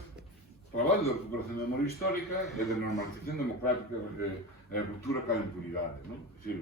traballo de recuperación de memoria histórica e de normalización democrática e de ruptura ca impunidade, non? Dicir,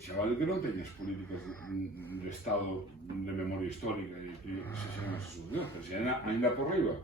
xa vale que non teñas políticas de Estado de memoria histórica e que se xeran as asociacións, pero se ainda por riba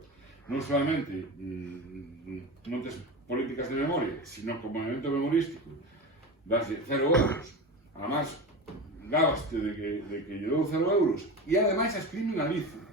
non solamente non tes políticas de memoria, sino como movimento memorístico daslle 0 euros, además gabaste de que lle dou 0 euros e ademais as criminalizo.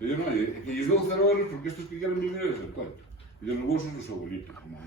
Eu non, é que lles dou 0 euros porque estes que queren vivir é del cuento e dos bolsos dos abuelitos, como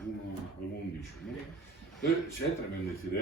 algún dixo, non? Entón, xa é tremendo, dicir,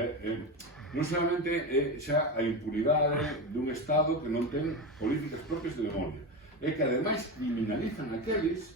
non solamente é xa a impunidade dun Estado que non ten políticas propias de memoria, é que ademais criminalizan aqueles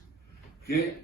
que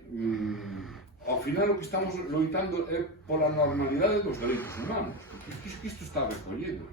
ao final o que estamos loitando é pola normalidade dos dereitos humanos, porque isto está recollido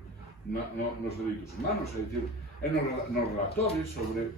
nos dereitos humanos, é dicir, é nos relatores sobre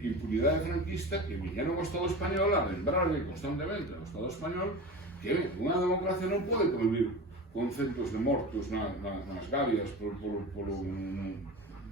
impunidade franquista que viñeron ao Estado español a lembrarle constantemente ao Estado español que unha democracia non pode convivir con centos de mortos nas gabias polo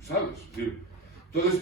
sabes? Entonces,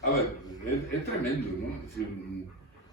a ver, é tremendo, non?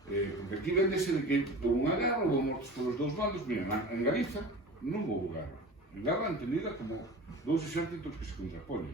Porque aquí vendese de que houve unha guerra, houve mortos polos dous bandos. Mira, en Galiza non houve guerra. Guerra entendida como dous exércitos que se contrapoñen.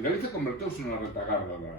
Galicia converteuse na retagarda da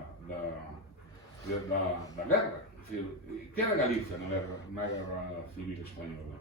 guerra. Que era Galicia na guerra civil española?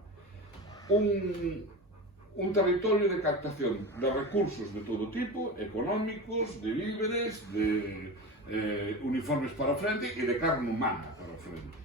Un territorio de captación de recursos de todo tipo, económicos, de víveres, de uniformes para o frente e de carne humana para o frente.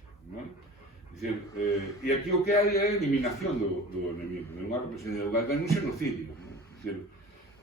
E aquí o que hai é a eliminación do enemigo, de unha representación, de un xenocidio.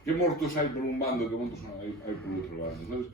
Que mortos hai por un bando e que mortos hai por outro bando. Entonces,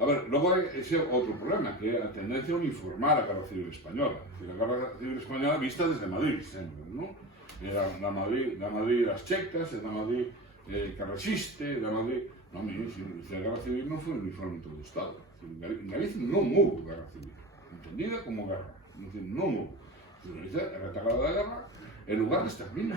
a ver, logo ese é outro problema, que é a tendencia a uniformar a Guerra Civil Española. A Guerra Civil Española vista desde Madrid, sempre, non? Da Madrid das checas, da Madrid que resiste, da Madrid... Non, a Guerra Civil non foi uniforme en todo o Estado. En Galicia non houve Guerra Civil, entendida como guerra. Non houve. Galicia é retagarda da guerra en lugar de exterminio.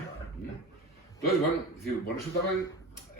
Entón, bueno, por eso tamén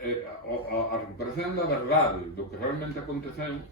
a recuperación da verdade do que realmente aconteceu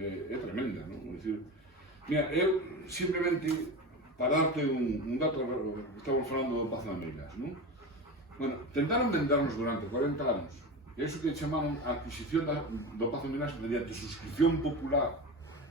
é tremenda, non? Mira, eu simplemente, para darte un dato, estamos falando do Pazo de Meirás, non? Bueno, tentaron vendernos durante 40 anos, eso que chamaron a adquisición do Pazo de Meirás mediante suscripción popular.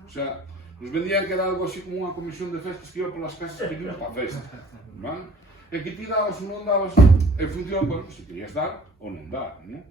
O sea, nos vendían que era algo así como unha comisión de festas que iba polas casas pedindo para festas, non? E que ti dabas ou non dabas en función, bueno, se querías dar ou non dar, non?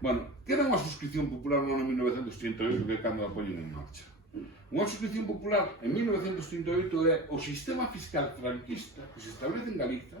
Bueno, que era unha suscripción popular no ano 1938 que é cando a poñen en marcha? Unha suscripción popular en 1938 é o sistema fiscal franquista que se establece en Galicia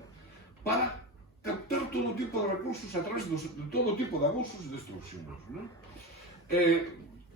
para captar todo tipo de recursos a través de todo tipo de abusos e de extorsiones, non?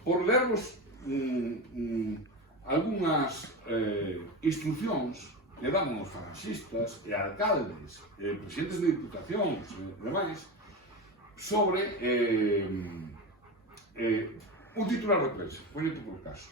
Por lervos algunhas instruccións que daban os falanxistas e alcaldes, presidentes de diputacións e demais, sobre un titular de prensa, ponete por caso.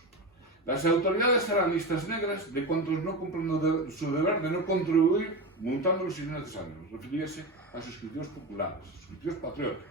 Las autoridades harán listas negras de cuantos no cumplen su deber de no contribuir montándolos innecesarios. Referíase a suscripcións populares, suscripcións patrióticas.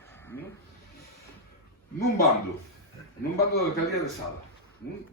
Nun bando da alcaldía de Sada,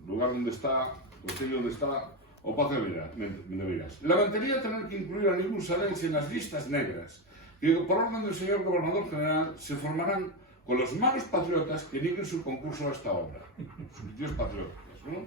lugar onde está, o concello onde está o Pazo de Meirás. Lamentaría tener que incluir a ningún salense en las listas negras, que por orden del señor Gobernador General se formarán con los malos patriotas que nieguen su concurso a esta obra. Suscripcións patrióticas, ¿no?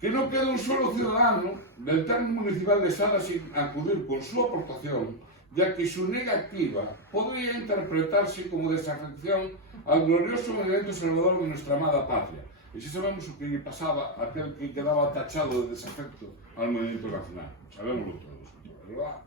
Que no quede un solo ciudadano del término municipal de Sada sin acudir con su aportación, ya que su negativa podría interpretarse como desafección al glorioso movimiento salvador de nuestra amada patria. E se sabemos o que pasaba a aquel que quedaba tachado de desafecto al movimento nacional. Sabémoslo todos, ¿verdad?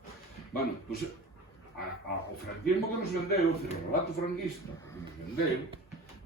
Bueno, pues o franquismo que nos vendeu, o relato franquista que nos vendeu,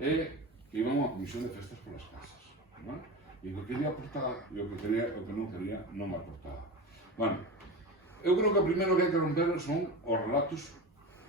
é que iban a unha comisión de festas polas casas, ¿no? E o que quería aportar e o que non quería non aportaba. Bueno, eu creo que o primeiro que hai que romper son os relatos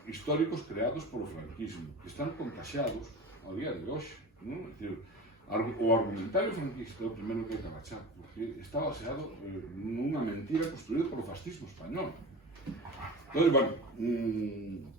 históricos creados polo franquismo, que están contaxados ao día de hoxe, non? É dicir, o argumentario franquista é o primeiro que hai que agachar, porque está baseado nunha mentira construída polo fascismo español. Entón, bueno,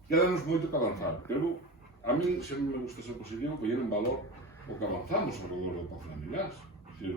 quedanos moito que avanzar, pero a min sempre me gusta ser positivo poñer en valor o que avanzamos ao redor do Pazo de Meirás. E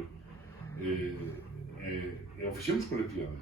o fixemos colectivamente.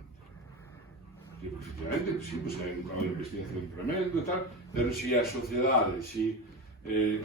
Efectivamente, sí, pues hai un traballo de investigación tremendo e tal, pero se a sociedade, se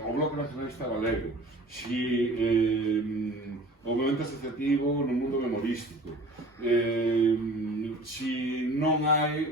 o Bloque Nacionalista Galego, se o movimento asociativo no mundo memorístico, se non hai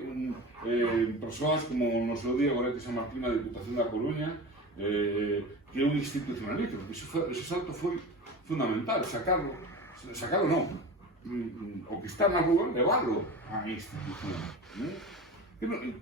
persoas como no seu día Goretti San Martín na Diputación da Coruña que é un institucionalista, porque ese salto foi fundamental, sacarlo non, o que está na rúa, levarlo á institución,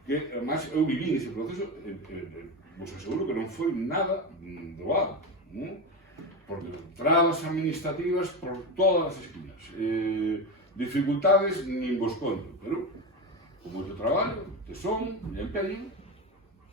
que además eu viví ese proceso, vos aseguro que non foi nada doado, por trabas administrativas por todas as esquinas, dificultades nin vos conto, pero con moito traballo, tesón e empeño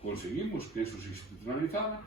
conseguimos que eso se institucionalizara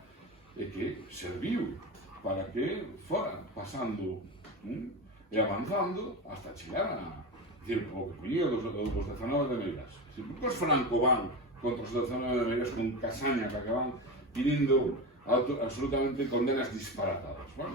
e que serviu para que fora pasando e avanzando hasta chegar a decir, o que poñía dos 19 de Meirás. Porque os Franco van contra os 19 de Meirás con casaña que acaban pidindo absolutamente condenas disparatadas. Bueno,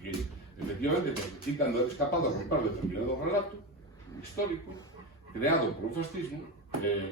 que efectivamente, porque cando eres capaz de romper determinado relato histórico creado por o fascismo,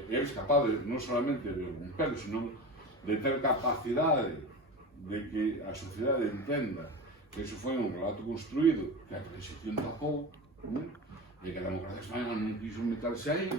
eres capaz de, non solamente de romperlo, sino de ter capacidade de que a sociedade entenda que eso foi un relato construído, que a transición tapou, e que a democracia española non quiso meterse aí.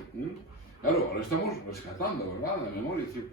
Claro, ahora estamos rescatando a verdade, a memoria. É dicir,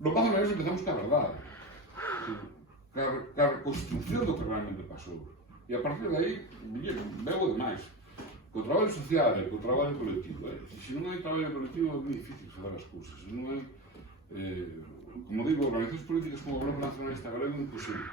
no Pazo de Meirás empezamos ca verdade, ca reconstrucción do que realmente pasou. E a partir de aí, veo demais. Co traballo social e co traballo colectivo. Se non hai traballo colectivo é moi difícil fazer as cousas. Non hai, como digo, organizacións políticas como o Bloque Nacionalista Galego é imposible.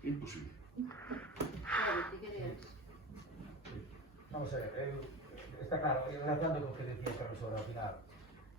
Imposible. Claro, ti querías? Vamos a ver, está claro, enlazando con o que decía a profesora ao final.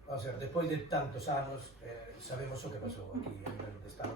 Vamos a ver, despois de tantos anos, sabemos o que pasou aquí, en el Estado,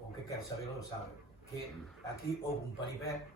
o que quer saberlo sabe, que aquí houve un paripé,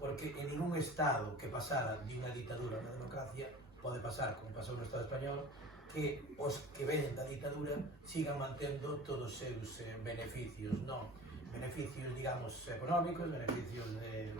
porque en ningún Estado que pasara de unha ditadura a unha democracia pode pasar, como pasou no Estado español, que os que venen da ditadura sigan mantendo todos os seus beneficios, non? Beneficios, digamos, económicos, beneficios de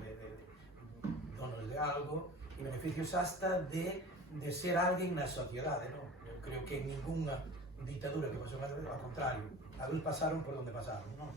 donos de algo, e beneficios hasta de ser alguén na sociedade, non? Eu creo que ninguna ditadura que pasou ao contrario, a luz pasaron por onde pasaron, non?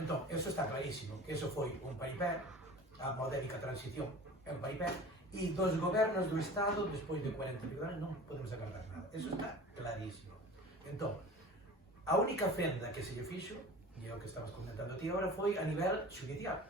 Entón, eso está clarísimo, que eso foi un paripé, a modélica transición é un paripé, e dos gobernos do Estado, despois de 40 anos, non podemos acordar nada. Eso está clarísimo. Entón, a única fenda que se lle fixo, e é o que estabas comentando ti agora, foi a nivel judicial.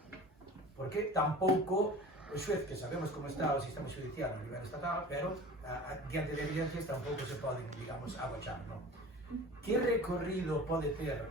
Porque tampouco o xuez, que sabemos como está o sistema judicial a nivel estatal, pero diante de evidencias tampouco se poden, digamos, agochar, non? Que recorrido pode ter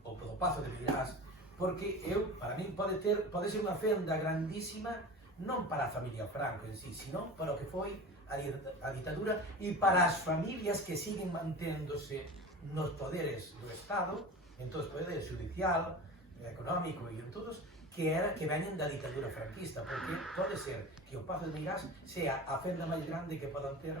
o Pazo de Meirás? Porque para min pode ser unha fenda grandísima non para a familia Franco en sí, sino para o que foi a ditadura e para as familias que siguen manténdose nos poderes do Estado, en todos os poderes judicial, económico e en todos, que veñen da ditadura franquista, porque pode ser que o Pazo de Meirás sea a fenda máis grande que podan ter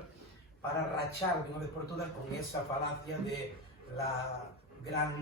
para rachar de unha vez por todas con esa falacia de la gran,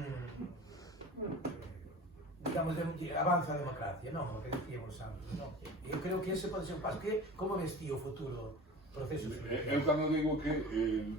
digamos, avanza a democracia, non? O que decíamos antes, non? Eu creo que ese pode ser un paso. Como ves ti o futuro proceso? Eu cando digo que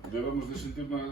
debemos de sentirnos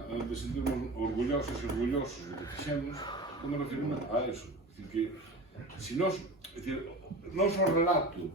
orgullosos e orgullosos do que fixemos, cando referimos a eso. É dicir, que se nos, non só relato,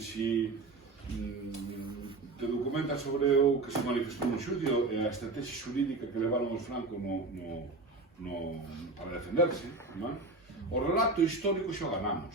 se te documentas sobre o que se manifestou no xudio e a estrategia xurídica que levaron os Franco para defenderse, non? O relato histórico xa o ganamos.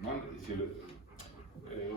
Non? É dicir,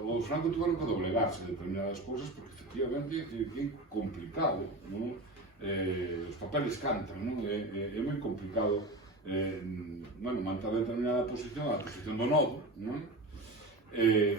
os Franco tiveron que doblegarse de determinadas cousas porque efectivamente é complicado, non? Os papeles cantan, non? É moi complicado manter determinada posición, a posición do nodo, non? E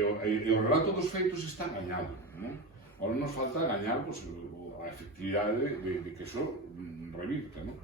o relato dos feitos está gañado, non? Agora nos falta gañar a efectividade de que eso revirta, non?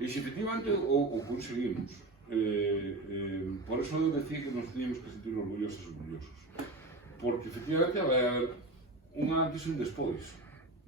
E se efectivamente o conseguimos, por eso eu decía que nos teníamos que sentir orgullosos e orgullosos, porque efectivamente vai haber un antes e un despois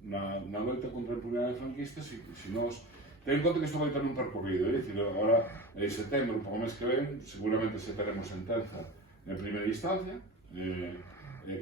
na loita contra a impunidade franquista. Se nos ten en conta que isto vai ter un percorrido, é dicir, agora en setembro, para o mes que ven, seguramente se teremos sentenza en primeira instancia,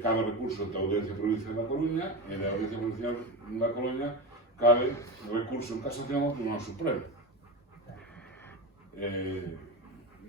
cabe recurso ante a Audiencia Provincial da Coruña, e da Audiencia Provincial da Coruña cabe recurso en casación ao Tribunal Supremo.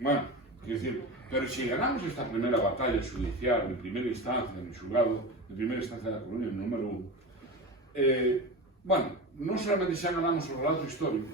Bueno, quer dizer, pero se ganamos esta primeira batalla judicial en primeira instancia, no xulgado de primeira instancia da Coruña, número 1, bueno, non solamente xa ganamos o relato histórico,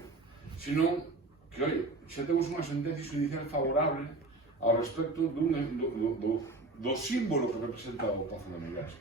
sino que, oi, xa temos unha sentencia judicial favorable ao respecto do símbolo que representa o Pazo de Meirás.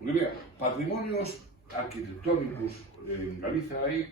Porque, vea, patrimonios arquitectónicos en Galiza hai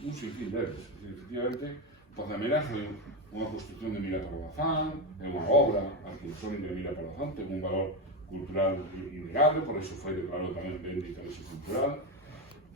un sinfín deles. Efectivamente, o Pazo de Meirás foi unha construcción de Mira Parvazán, é unha obra arquitectónica de Mira Parvazán, ten un valor cultural innegable, por eso foi declarado tamén ben de interese cultural.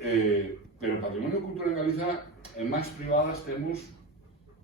Pero o patrimonio cultural en Galiza, en máis privadas, temos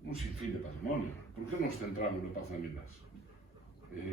un sinfín de patrimonio. Por que non nos centramos no Pazo de Meirás?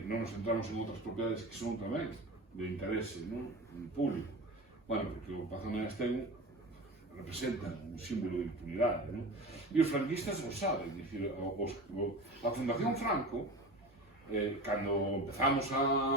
Non nos centramos en outras propiedades que son tamén de interese público. Bueno, porque o Pazo de Meirás representa un símbolo de impunidade, non? E os franquistas o saben, dicir, a Fundación Franco, cando empezamos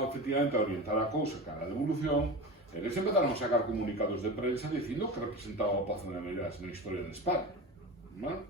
efectivamente a orientar a cousa cara a devolución, eles empezaron a sacar comunicados de prensa dicindo que representaba o Pazo de Meirás na historia de España, non?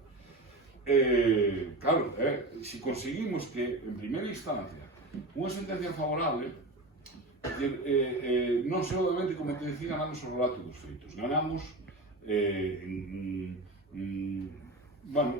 claro, si conseguimos que, en primeira instancia, unha sentencia favorable, non solamente, como te decía, ganamos o relato dos feitos, ganamos bueno,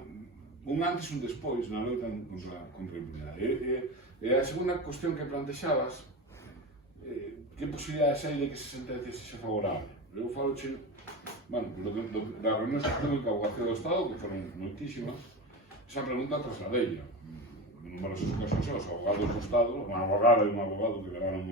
un antes e un despois na loita contra a impunidade. E a segunda cuestión que plantexabas, que posibilidades hai de que esa sentencia sexa favorable? Eu falo bueno, das reunións que tuve ca Abogacía do Estado, que foron moitísimas, esa pregunta trasladei en numerosas ocasións aos abogados do Estado, unha abogada e un abogado que levaron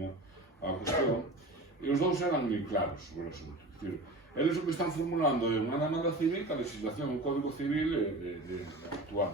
a cuestión, e os dous eran moi claros sobre o asunto. É dicir, eles o que están formulando é unha demanda civil que a legislación, o Código Civil actual.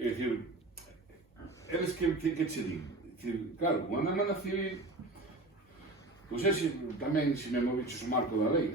É dicir, eles que che din? É dicir, claro, unha demanda civil, pois é tamén se me moviches o marco da lei.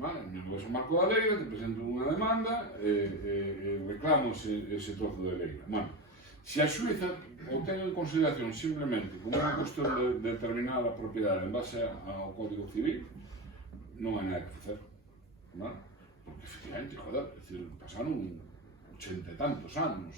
Me moves o marco da lei, te presento unha demanda e reclamo ese trozo de lei. Se a xueza o ten en consideración simplemente como unha cuestión de determinar a propiedade en base ao Código Civil, non hai nada que facer. Porque, efectivamente, joder, pasaron 80 e tantos anos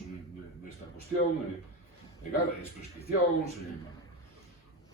desta cuestión, e claro, as prescripcións,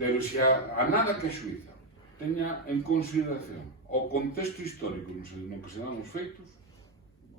pero se a nada que a xuiza teña en consideración o contexto histórico no que se dan os feitos,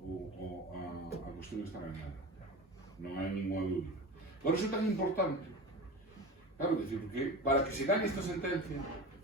a cuestión está gañada. Non hai ninguna dúbida. Por iso é tan importante, claro, decir, que para que se gañe esta sentencia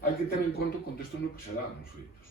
hai que ter en conta o contexto no que se dan os feitos.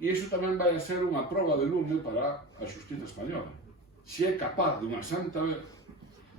E iso tamén vai a ser unha proba de lume para a xustiza española. Se é capaz dunha santa vez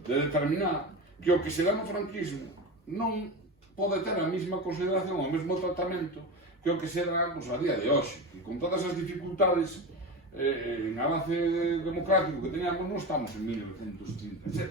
de determinar que o que se dá no franquismo non pode ter a mesma consideración, o mesmo tratamento que o que se dá a día de hoxe, que con todas as dificultades en avance democrático que teñamos non estamos en 1937,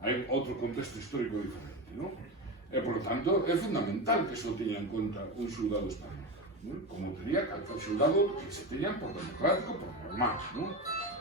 hai outro contexto histórico diferente, non? E, por tanto, é fundamental que se o teña en conta un xulgado español, como tería calquer xulgado que se teña por democrático, por normal, non?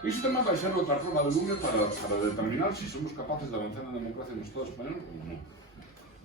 Iso tamén vai ser outra forma de lume para determinar se somos capaces de avanzar na democracia no Estado español ou non.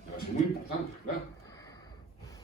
Vai ser moi importante, claro.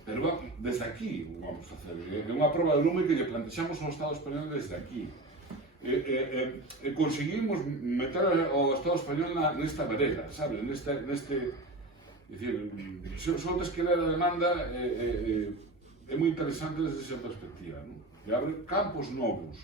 Pero desde aquí vamos a facer. É unha prova de lume que lle plantexamos ao Estado español desde aquí. Conseguimos meter o Estado español nesta vereda, sabes? É dicir, só tes que ler a demanda é moi interesante desde esa perspectiva, non? E abre campos novos.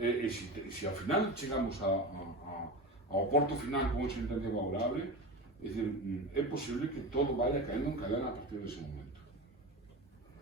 E se ao final chegamos ao porto final con esa sentencia favorable, é dicir, é posible que todo vaya caendo en cadena a partir dese momento.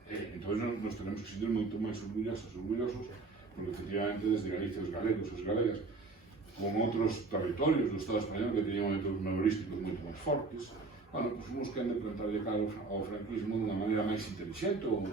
Entón, nos tenemos que sentir moito máis orgullosos, porque efectivamente desde Galicia os galegos e as galegas, con outros territorios do Estado español que teñan métodos memorísticos moito máis fortes, bueno, pues fomos que han de plantarlle cara ao franquismo dunha maneira máis inteligente ou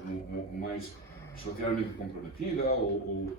máis socialmente comprometida ou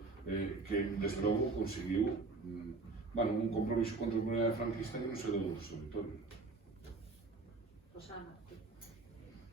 que, desde logo, conseguiu un compromiso contra a comunidade franquista que non se deu dos territorios. Rosana.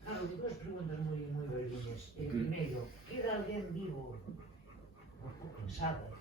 Claro, dúas preguntas moi breviñas. Primeiro, queda alguén vivo, un pouco pensada,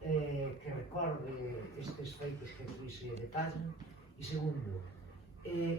que recorde estes feitos que Luís detallan? E segundo,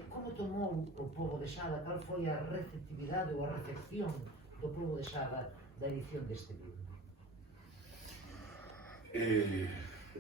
como tomou o pobo de Sada, cal foi a receptividade ou a recepción do pobo de Sada da edición deste libro?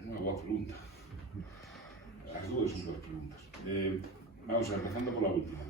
Unha boa pregunta. As dúas son boas preguntas. Vamos a ver, empezando pola última.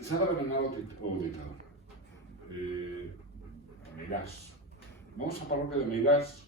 Sada venenaba o ditador. Meirás. Vamos á parroquia de Meirás,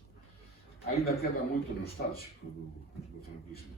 ainda queda moito nostálxico do franquismo.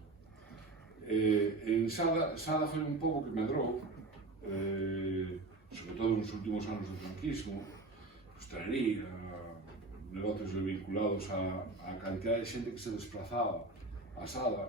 En Sada foi un pobo que medrou, sobre todo nos últimos anos do franquismo, hostalería, negocios vinculados á cantidad de xente que se desplazaba a Sada.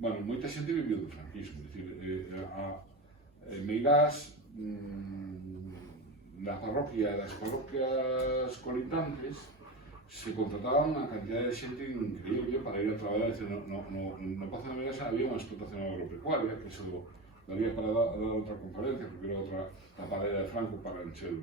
Moita xente viviu do franquismo, Meirás, na parroquia e das parroquias colindantes, se contrataban unha cantidad de xente increíble para ir a traballar. No Pazo de Meirás había unha explotación agropecuaria, que se daría para dar outra conferencia, porque era outra tapadera de Franco para encher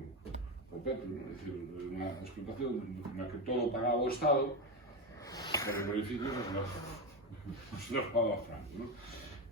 o petro, é dicir, unha explotación na que todo pagaba o Estado, pero os beneficios se los pagaba Franco.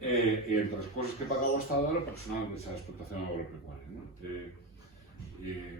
E entre as cousas que pagaba o Estado era o personal desa explotación agropecuaria.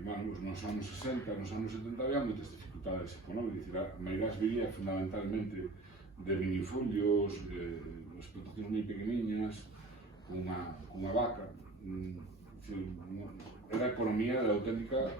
bueno, nos anos 60, nos anos 70 había moitas dificultades económicas, dicir, a Meirás vivía fundamentalmente de minifolios, explotacións moi pequeniñas, cunha vaca, era a economía de auténtica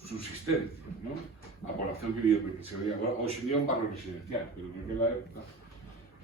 subsistencia, non? A población vivía, porque se veía, hoxe día un barrio residencial, pero naquela época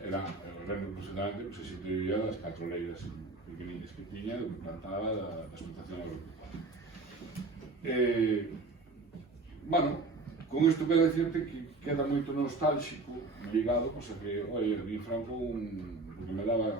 era representante, pues, se vivía das catroleiras pequeninas que tiña, que plantaba da explotación agropecuaria. Bueno, con isto quero decirte que queda moito nostálxico ligado, pues, a que, oi, a mí Franco, porque me daba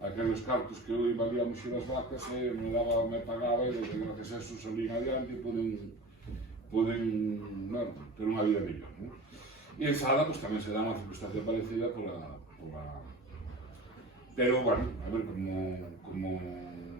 aqueles cartos que eu iba a muxir as vacas, me pagaba, e gracias a eso salín adiante e poden, bueno, ter unha vida mellor, non? E en Sada, pues, tamén se dá unha circunstancia parecida pero, bueno, a ver, como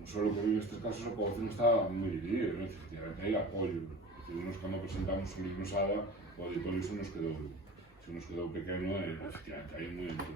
solo ocurrió en estes casos, a población estaba moi dividida, non? Efectivamente, hai apoio. Nos, cando presentamos o mismo Sada, o auditorio se nos quedou pequeno, e, efectivamente, hai un momento.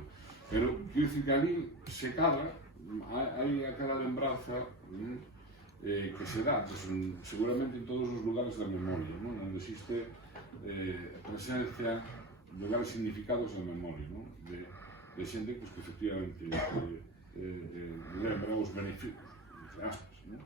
Pero, quero dicir que ali se cadra, hai aquela lembranza que se dá, pues, seguramente en todos os lugares da memoria, non? Onde existe presencia, lugares significados da memoria, non? De xente pues, que efectivamente lembra os beneficios, entre aspas, non?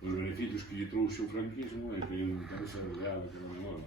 Os beneficios que lle trouxe o franquismo e que lle interesa real aquela memoria.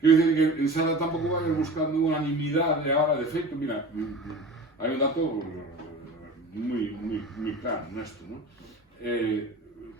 Quero dicir que en Sada tampouco vai buscando unanimidade agora, de feito, mira, hai un dato moi claro nesto, non?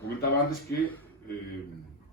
Comentaba antes que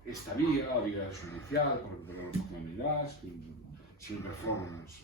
esta vía, a vía judicial, por recuperar as comunidades, sin reformas,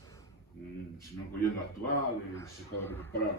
sino collendo actual, se pode recuperar,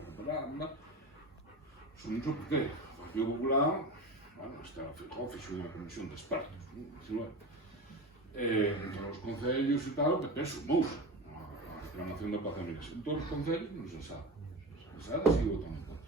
son non sei por qué. O Partido Popular, bueno, fixo unha comisión de expertos, entre os concellos e tal, o PP sumouse a reclamación da Plaza Miras. En todos os concellos non se sabe. En Sada sigo votando en contra.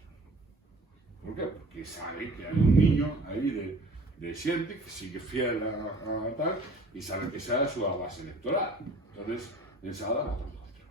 Por qué? Porque sabe que hai un niño aí de xente que sigue fiel a tal e sabe que esa é a súa base electoral. Entonces, en Sada votan contra.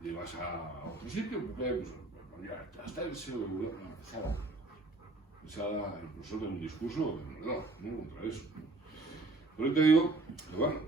E vas a outro sitio, porque, hasta el seu Sada. Sada, incluso, ten un discurso vendedor, contra eso. Pero te digo, que bueno,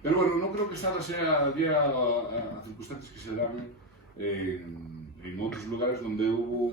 pero bueno, non creo que Sada sea a circunstancias que se dan en outros lugares onde hubo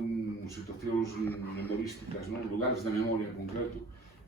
situacións memorísticas, lugares de memoria en concreto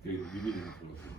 que dividen a población.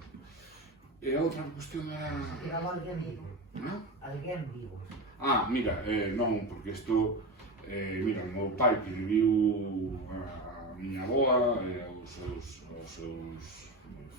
E a outra cuestión era... Era alguén vivo. Alguén vivo. Mira, non, porque isto... Mira, o meu pai que viviu a miña avoa e aos seus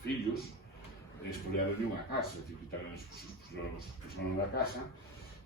fillos expoliaron unha casa, quitaron os expulsaron da casa.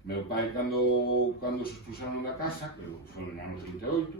Meu pai, cando se expulsaron da casa, que foi no ano 38,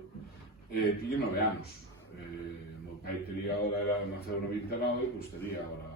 tiña 9 anos. Meu pai tería agora, naceu no 29, pois tería agora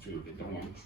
81 anos.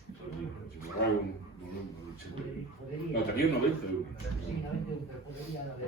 Se borraron, no, tenía 91. Sí, 91, pero podería haber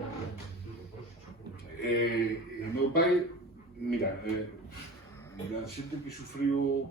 meu pai, mira, a xente que sufriu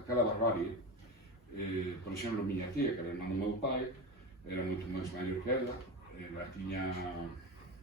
aquela barbarie, por exemplo, miña tía, que era irmã do meu pai, era moito máis maior que ela tiña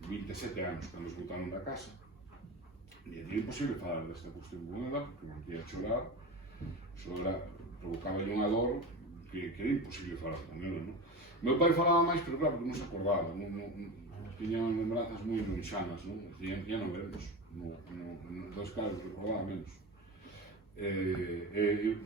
27 anos cando os botaron da casa, e era imposible falar desta cuestión con ela, porque non quería chorar, provocaba unha dor que era imposible falar con ela, non? Meu pai falaba máis, pero claro, non se acordaba, tiña lembranzas moi lonxanas, non? Ya non veremos. Dos caras recordaba menos.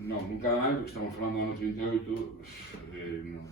Non, nunca dá nada, porque estamos falando do ano 38,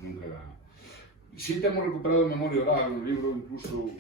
nunca dá nada. Si temos recuperado memoria oral, no libro incluso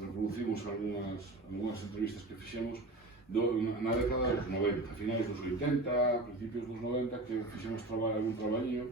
reproducimos algunhas entrevistas que fixemos na década dos 90, a finais dos 80, principios dos 90, que fixemos algún traballinho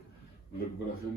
de recuperación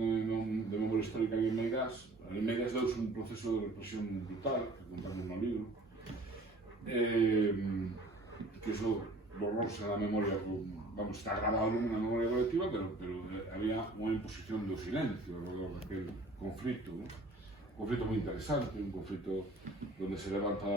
de memoria histórica en Meirás. En Meirás deus un proceso de represión brutal, que contamos no libro, que iso borrouse da memoria, vamos, está grabado na memoria colectiva, pero había unha imposición do silencio alrededor daquele conflito, un conflito moi interesante, un conflito onde se levanta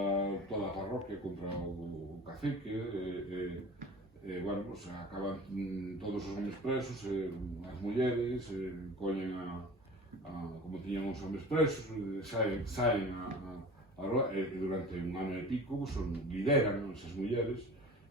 toda a parroquia contra o cacique, bueno, pues acaban todos os homes presos, as mulleres, coñen como tiñan os homes presos, saen a rúa, e durante un ano e pico lideran, esas mulleres,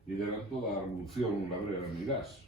lideran toda a revolución labrera de Meirás.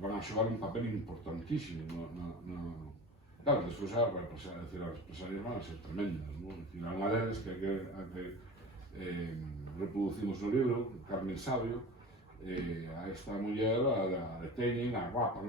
Van a xogar un papel importantísimo claro, despois as represalias van a ser tremendas, non? A unha deles que reproducimos no libro, Carmen Sabio, a esta muller a deteñen, a rapan,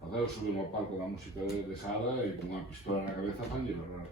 a Deus suben ao palco da música de Sada e con unha pistola na cabeza van llevar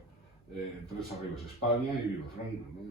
tres arribas España e viva Franco, non?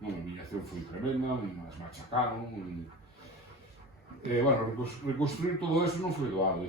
A humillación foi tremenda, as machacaron, bueno, reconstruir todo eso non foi doado,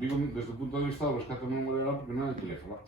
digo desde o punto de vista do rescate memorial porque non hai que lle falar.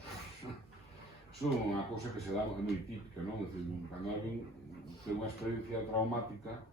Iso é unha cousa que se dá moi típica, non? Cando alguén ten unha experiencia traumática,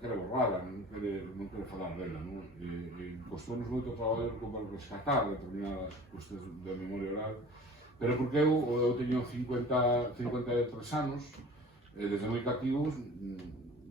quere borrala, non quere falar dela, non? E costounos moito traballo para rescatar determinadas cuestións da memoria oral, pero porque eu teño 53 anos, e desde moi cativos,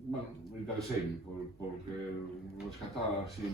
bueno, me interesei porque rescatar así,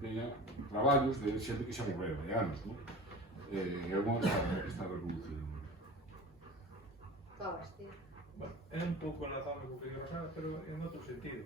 teña traballos de xente que xa morreu, de anos, non? E algunha está reproducindo. Todas, tío. Bueno, é un pouco enlazable co que digo Rosana, pero en outro sentido.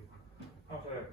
Vamos a ver.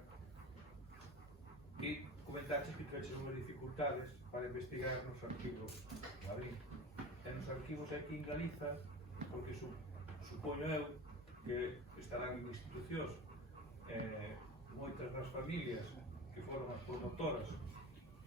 E comentaches que tiveches unhas dificultades para investigar nos arquivos de Madrid. E nos arquivos aquí en Galiza, porque supoño eu que estarán en institucións moitas das familias que foron as promotoras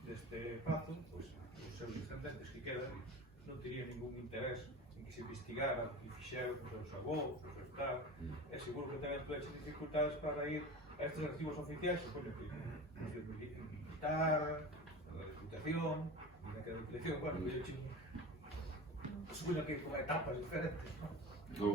deste pazo, pois os seus descendentes que quedan non terían ningún interés en que se investigara o que fixeron os seus avós, os seus tal, e seguro que tamén tuveches dificultades para ir a estes archivos oficiais, supoño que o militar, a Diputación, bueno, supoño que con etapas diferentes, non? O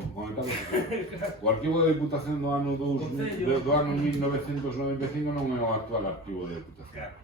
arquivo da Diputación do ano 1995 non é o actual arquivo da Diputación.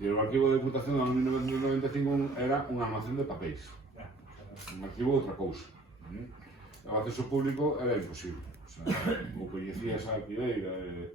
O arquivo da Diputación do ano 1995 era un almacén de papéis. Un arquivo outra cousa. O acceso público era imposible. O coñecía esa arquiveira e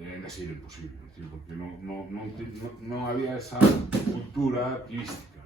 ainda ser imposible, porque non había esa cultura arquivística.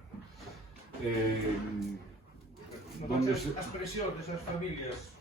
As presións desas familias.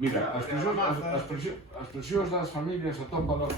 Mira, as presións das familias atópalas,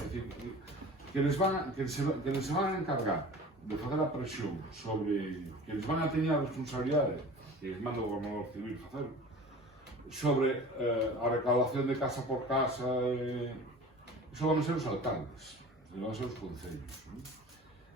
que les van a encargar de facer a presión sobre que les van a teñer a responsabilidade que les manda o gobernador civil facer sobre a recaudación de casa por casa, iso van a ser os alcaldes, van a ser os concellos,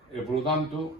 e polo tanto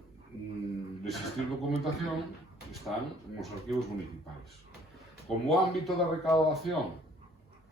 desistir documentación están nos arquivos municipais. Como o ámbito da recaudación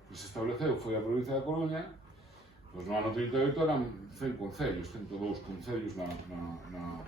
que se estableceu foi a provincia da Coruña, pois no ano 38 eran 100 concellos, 102 concellos na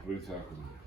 provincia da Coruña.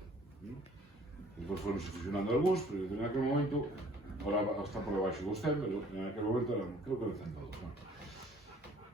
Depois foron se fusionando algúns, pero en aquel momento, agora está por debaixo dos 100, pero en aquel momento eran, creo que eran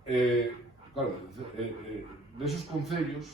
102. Claro, desos concellos,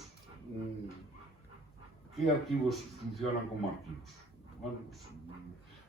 que arquivos funcionan como arquivos? Bueno,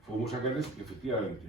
fomos aqueles que efectivamente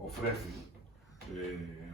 ofrecen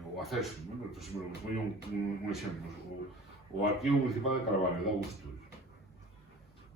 o acceso, non? Entón, se me pongo un exemplo, o Arquivo Municipal de Carvalho, de Augusto,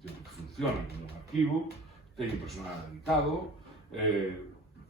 que funciona como un arquivo, teñen personal dedicado,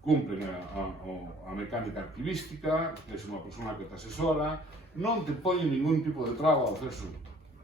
cumplen a mecánica arquivística, que é unha persona que te asesora, non te poñen ningún tipo de traba ao acceso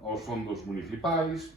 aos fondos municipais.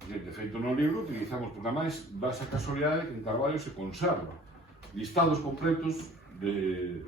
De feito, no libro utilizamos, porque ademais dá esa casualidade que en Carballo se conserva listados completos e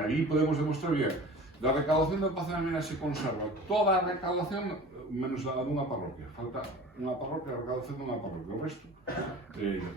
ali podemos demostrar bien. Da recaudación do Pazo de Mena se conserva toda a recaudación menos a dunha parroquia. Falta unha parroquia, a recaudación dunha parroquia. O resto,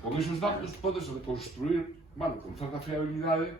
con esos datos podes reconstruir, bueno, con certa fiabilidade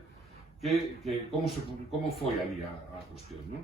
como foi ali a cuestión, non?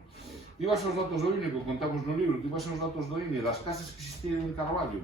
Ti vas aos datos do INE, que contamos no libro, ti vas aos datos do INE das casas que existían en Carballo,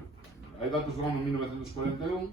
hai datos do ano 1941,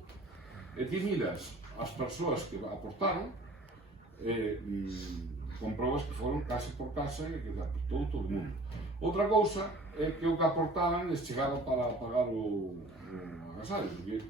e ti miras as persoas que aportaron, comprobas que foron case por casa e que aportou todo o mundo. Outra cousa é que o que aportaban les chegaba para pagar o agasallo, porque,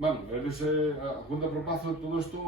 bueno, eles, a conta por pazo de todo isto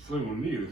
foi un lío,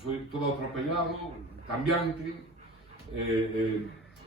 foi todo atropellado, cambiante,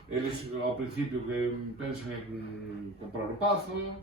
eles ao principio que pensan en comprar o Pazo,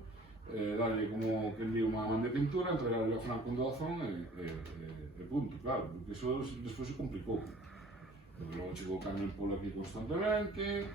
darlle como que di unha man de pintura, entregarle a Franco un doazón e punto, claro, porque iso despois se complicou. Porque logo chegou o Carmen Polo aquí constantemente,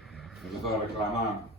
empezou a reclamar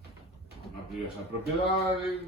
ampliar esa propiedade,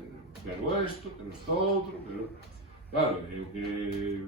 pero isto, pero isto outro, pero... Claro, e o que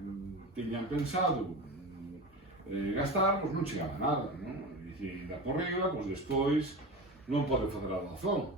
tiñan pensado gastar, pois non chegaba a nada, non? E dicir, da por riba, pois despois non pode facer a doazón.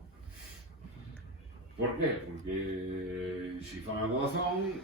Por qué? Porque se fan a doazón,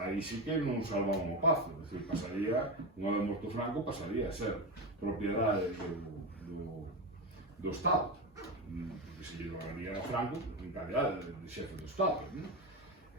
aí sí que non salvaban o Pazo, é dicir, pasaría, unha vez morto Franco, pasaría a ser propiedade do Estado, que se lle lograría a Franco en calidad de xefe do Estado, non?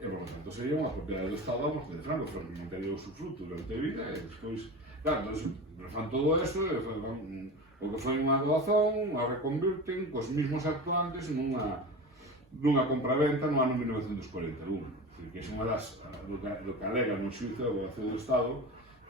E, por lo tanto, sería unha propiedade do Estado a morte de Franco, Franco non teria o usufruto durante a vida, e despois, claro, fan todo eso, o que foi unha doazón, a reconvirten cos mismos actuantes nunha compraventa no ano 1941, que é unha das, do que alega no xuizo da Abogacía do Estado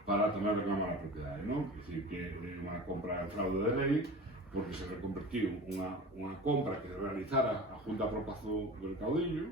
para tamén reclamar a propiedade, non? É dicir, que é unha compra en fraude de lei, porque se reconvertiu unha compra que realizara a Junta Pro Pazo del Caudillo.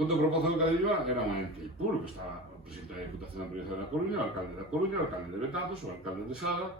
Junto ao Pazo del Caudillo era un ente público, estaba o presidente da Diputación da Provincia da Coruña, o alcalde da Coruña, o alcalde de Betanzos, o alcalde de Sada,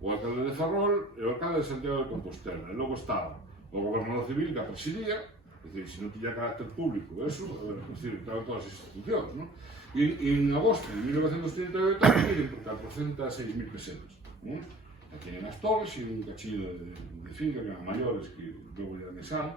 o alcalde de Ferrol e o alcalde de Santiago de Compostela. E logo estaba o gobernador civil que a presidía, é dicir, se non tiña carácter público, eso, é dicir, estaban todas as institucións, non? E en agosto de 1938 piden por 406.000 pesetas, non? Aquí en as Torres e un cachillo de finca que eran maiores que logo lle anesaron.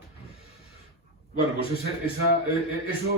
Bueno, pois eso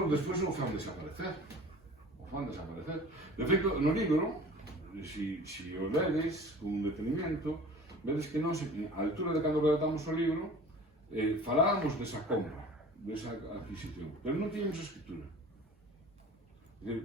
despois o fan desaparecer. De feito, no libro, se o ledes con detenimiento, vedes que non, a lectura de cando redactamos o libro, falábamos desa compra, desa adquisición, pero non tiñamos escritura.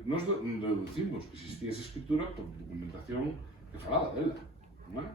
Nos deducimos que existía esa escritura por documentación que falaba dela, non é?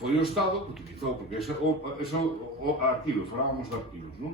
Foi o Estado que utilizou, porque o arquivo, falábamos de arquivos, non?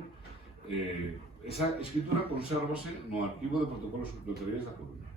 Esa escritura consérvase no arquivo de protocolos secretariais da Coruña.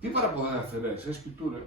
Ti para poder acceder a esa escritura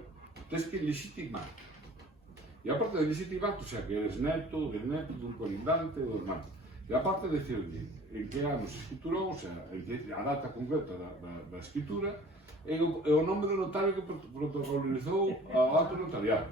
tens que legitimar. E aparte de legitimar, o sea, que eres neto, bisneto dun colindante ou hermano. E aparte de decirle en que ano se escriturou, o sea, a data concreta da escritura e o nome do notario que protocolizou ao acto notarial.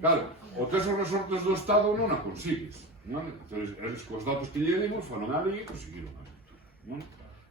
Claro, o tes os resortes do Estado non a consigues. Entón, eles cos datos que lle dimos foron ali e conseguiron a escritura,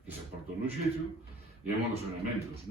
que se aportou no xuicio e é un dos elementos,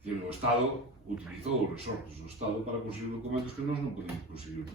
que o Estado utilizou os resortes do Estado para conseguir documentos que nós non podemos conseguir.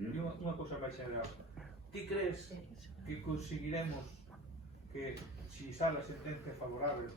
E unha cousa máis xeral, ti crees que conseguiremos que, se sale a sentencia favorable,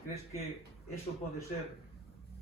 crees que eso pode ser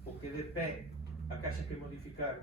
o que dé pé a que haxa que modificar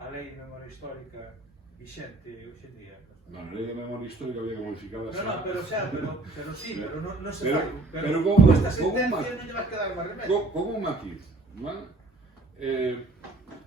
a lei de memoria histórica vixente hoxe en día? Na lei de memoria histórica había que modificarla sempre. No, pero sí, pero non se fai. Pero con esta sentencia non lle vai quedar máis remedio. Con un matiz, non é?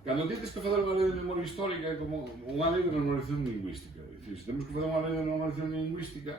Cando tienes que fazer unha lei de memoria histórica é como unha lei de normalización lingüística. É dicir, se temos que fazer unha lei de normalización lingüística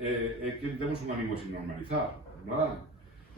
é que temos unha lingua sin normalizar, non?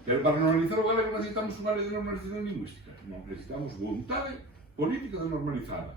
Pero para normalizar o galego necesitamos unha lei de normalización lingüística. Non, necesitamos vontade política de normalizada.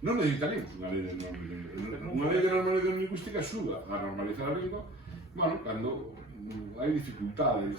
Non necesitaríamos unha lei de normalización. Unha lei de normalización lingüística axuda a normalizar a lingua, bueno, cando hai dificultades.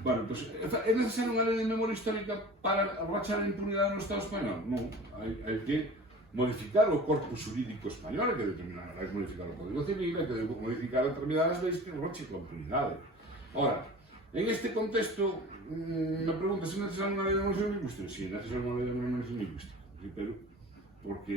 Bueno, pues, é necesario unha lei de memoria histórica para rachar a impunidade no Estado español? Non, hai que modificar o corpus jurídico español, hai que modificar o Código Civil, hai que modificar determinadas leis que rachen a impunidade. Ora, en este contexto, me pregunta se é necesario unha lei de normalización lingüística. Si, é necesario unha lei de normalización lingüística, pero porque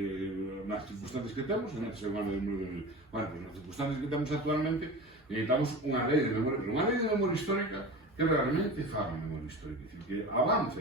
nas circunstancias que temos é necesario unha lei de normalización lingüística. Bueno, pues nas circunstancias que temos actualmente necesitamos unha lei de memoria, pero unha lei de memoria histórica que realmente faga memoria histórica, é dicir, que avance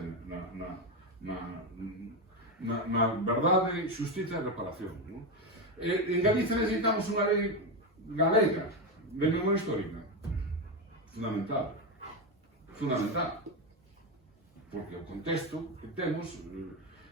na verdade, xustiza e reparación. En Galicia necesitamos unha lei galega de memoria histórica. Fundamental. Porque o contexto que temos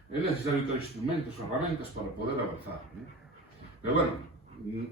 é necesario ter instrumentos, ferramentas para poder avanzar. Pero bueno,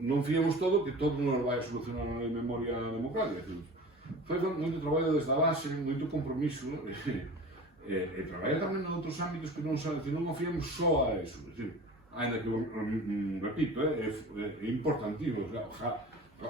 non fiemos todo que todo nos vai a solucionar a lei de memoria democrática. Foi moito traballo desde a base, moito compromiso, E traballar tamén noutros ámbitos que non o fiamos só a eso. Ainda que, repito, é importantivo.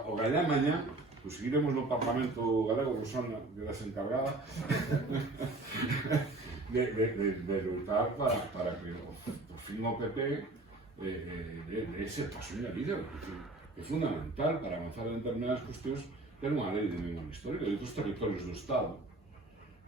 O galá mañá, pues seguiremos no Parlamento galego, Rosana, que das encargada, de lutar para que, por fin, o PP ese paso en la vida. É fundamental para avanzar en determinadas cuestións ter unha lei de memoria histórica de outros territorios do Estado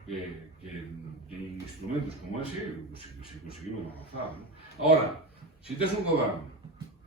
que en instrumentos como ese se conseguimos avanzar. Ahora, se tes un goberno,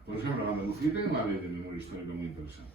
por exemplo, en Andalucía ten unha lei de memoria histórica moi interesante.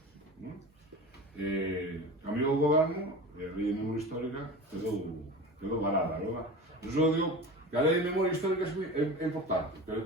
Cambiou o goberno e a lei de memoria histórica quedou varada, verdad? Eu só digo que a lei de memoria histórica é importante, pero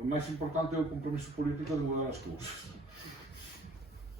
o máis importante é o compromiso político de mudar as cousas.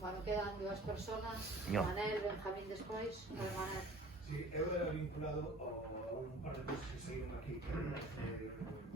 Bueno, quedan dúas personas, Manel, Benjamín despois, Manel. Sí, eu era vinculado a un par de cosas que saíron aquí que eran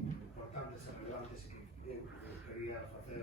importantes e relevantes e que eu quería facer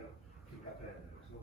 hincapié nelas. O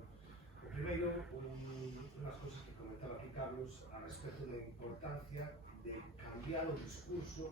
primeiro, unhas cosas que comentaba aquí Carlos a respecto da importancia de cambiar o discurso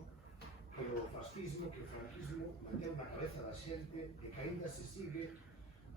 que o fascismo, que o franquismo mantén na cabeza da xente e que aínda se sigue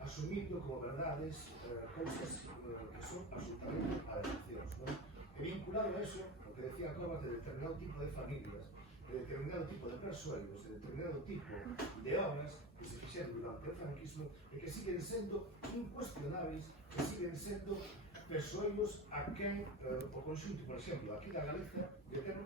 asumindo como verdades cousas que son absolutamente aberracións. E vinculado a eso, o que decía Covas de determinado tipo de familias, de determinado tipo de persoeiros, de determinado tipo de obras que se fixeron durante o franquismo e que siguen sendo incuestionables, que siguen sendo persoeiros a quen o conxunto, por exemplo, aquí da Galicia, lle ten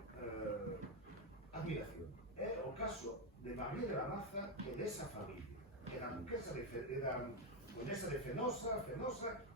admiración. É o caso de María de la Maza e desa familia. Era duquesa de Fenosa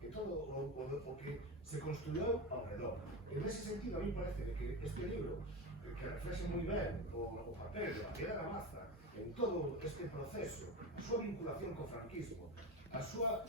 e todo o que se construiu ao redor. E nese sentido, a mí parece que este libro, que reflexe moi ben o papel de María de la Maza en todo este proceso, a súa vinculación co franquismo, a súa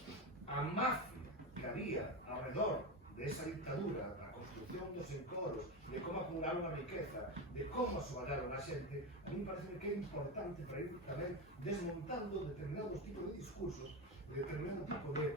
amafia que había ao redor desa dictadura, da construcción dos encoros, de como acumularon a riqueza, de como asoballaron a xente, a mí parece que é importante para ir tamén desmontando determinados tipos de discursos, determinado tipo de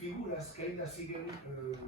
figuras que ainda siguen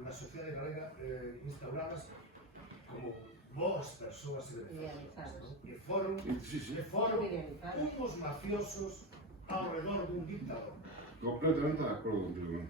na sociedade galega instauradas como boas persoas e beneficiadas, que foron uns mafiosos ao redor dun dictador. Completamente de acordo contigo.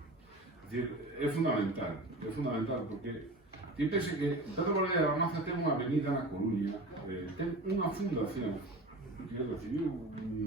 É fundamental porque ti pense que Pedro Vallejo de la Maza ten unha avenida na Coruña, ten unha fundación que recibiu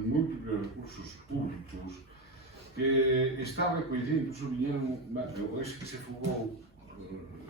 múltiples recursos públicos que está recollida, incluso viñeron, o ese que se fugou,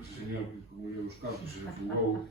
ese señor que ia buscar, que se fugou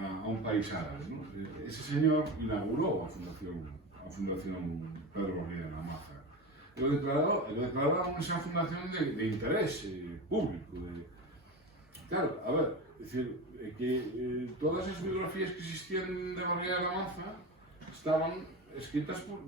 a un país árabe, ¿no? Ese señor inaugurou a Fundación Pedro Vallejo de la Maza. E declararon esa fundación de interese público. Claro, a ver, que todas as biografías que existían de Vallejo de la Maza estaban escritas por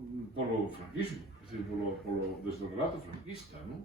o franquismo, desde o relato franquista, ¿no?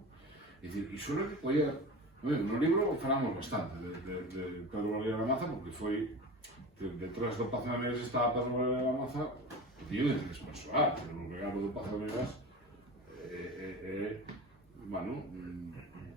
E só que coller, no libro falamos bastante de Pedro Vallejo de la Maza porque foi, detrás do Pazo de Megas estaba Pedro Vallejo de la Maza, que tiño de interés persoal, pero o regalo do Pazo de Megas bueno,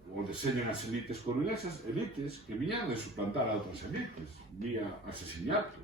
onde señan as elites coruñesas, elites que viñan de suplantar a outras elites, vía asesinato.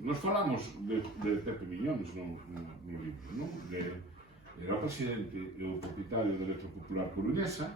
Nos falamos de Pepe Miñones no libro, non? Era o presidente e o propietario da Electropopular coruñesa,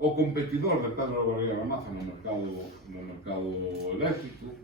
o competidor de Pedro Vallejo de la Maza no mercado eléctrico,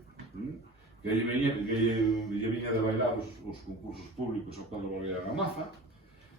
que lle viña de bailar os concursos públicos ao Pedro Vallejo de la Maza,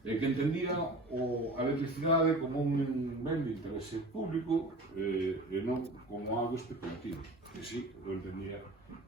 que entendía a electricidade como un ben de interese público e non como algo especulativo, que sí, lo entendía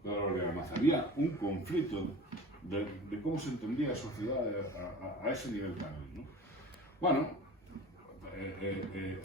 Pedro Vallejo de la Maza. Había un conflito de como se entendía a sociedade a ese nivel tamén, ¿no? Bueno,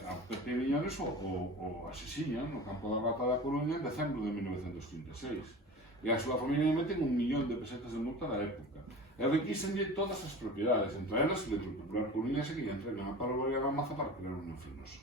a Pepe Miñones o asesinan no campo da Rata da Coruña en decembro de 1936. E a súa familia meten 1 millón de pesetas de multa da época. E requísenlle todas as propiedades, entre elas a Electropopular coruñesa que lle entregan a Pedro Vallejo de la Maza para crear un Fenosa.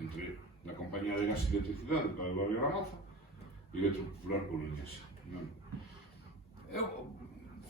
Entre la compañía de gas e electricidade de Pedro Vallejo de la Maza e Electropopular coruñesa.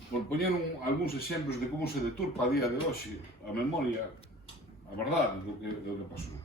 Por poñer algúns exemplos de como se deturpa a día de hoxe a memoria, a verdade do que pasou.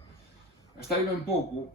Está aí ben pouco,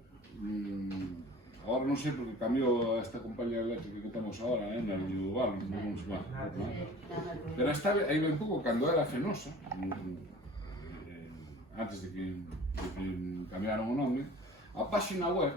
Ahora non sei porque cambiou esta compañía eléctrica que temos ahora, na individual, non sei máis. Pero esta aí ben pouco, cando era Fenosa, antes de que cambiaron o nome, a páxina web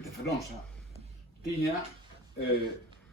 de Fenosa tiña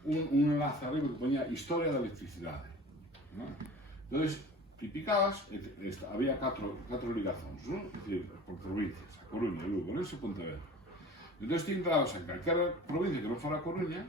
un enlace arriba que poñía Historia da Electricidade. Entón, ti picabas, había 4 ligazóns, por provincias, a Coruña, Lugo, Ourense e Pontevedra. Entón, ti entrabas en calquera provincia que non fora a Coruña,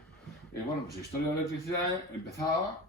e, bueno, pues a historia da electricidade empezaba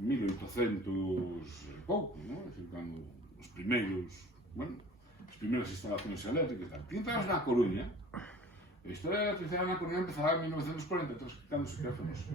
en 1800 e pouco, non? É dicir, cando os primeiros, bueno, as primeiras instalacións eléctricas e tal. Ti entrabas na Coruña, a historia da electricidade na Coruña empezaba en 1943, cando se creou Fenosa.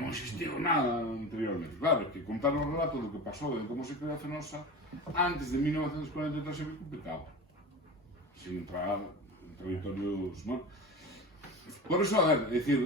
Non existiu nada anteriormente. Claro, que contar o relato do que pasou de como se creou Fenosa antes de 1943 é moi complicado, sin entrar en territorios, non? Por eso, a ver, é dicir,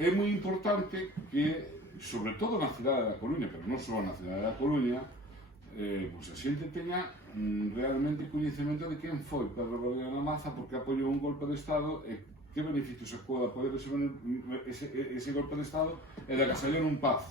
é moi importante que, sobre todo na cidade da Coruña, pero non só na cidade da Coruña, pois a xente teña realmente coñecemento de quen foi Pedro Rodríguez Maza, porque apoiou un golpe de Estado e que beneficios sacou de apoiar ese golpe de Estado e de agasallar un paz.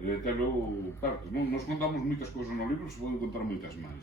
Telo perto, nos contamos moitas cousas no libro, se poden contar moitas máis.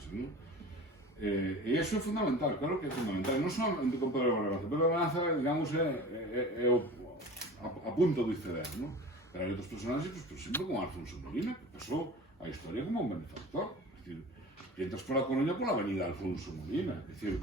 E iso é fundamental, claro que é fundamental, non só entre con Pedro Rodríguez Maza. Pedro Rodríguez Maza, digamos, é a punta do iceberg, non? Pero hai outros personaxes, por exemplo, como Alfonso Molina, que pasou a historia como un benefactor. É dicir, que entras pola Coruña pola avenida Alfonso Molina. É dicir,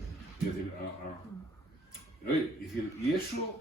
e iso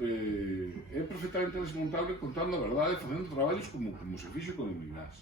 é perfectamente desmontable contando a verdade, facendo traballos como se fixo con Emigrás.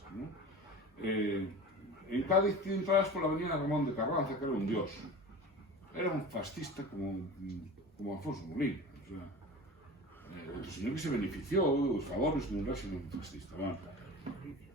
En Cádiz ti entras pola avenida Ramón de Carranza, que era un dios. Era un fascista como Alfonso Molina. Outro señor que se beneficiou dos favores de un régimen fascista.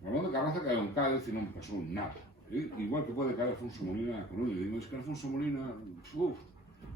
Ramón de Carranza caeu en Cádiz e non pasou nada. Igual que pode caer Alfonso Molina na Coruña. Digo, es que Alfonso Molina,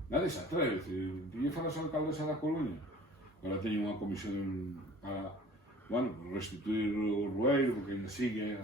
nadie se atreve. Ti falas a alcaldesa da Coruña, agora teño unha comisión para, bueno, restituir o Rueiro, porque ainda sigue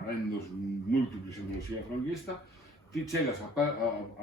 alén dos múltiples ideoloxía franquista. Ti chegas a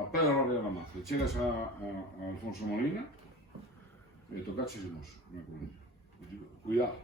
Pedro Rodríguez Maza, chegas a Alfonso Molina e tocaches de nos na Coruña. Cuidado.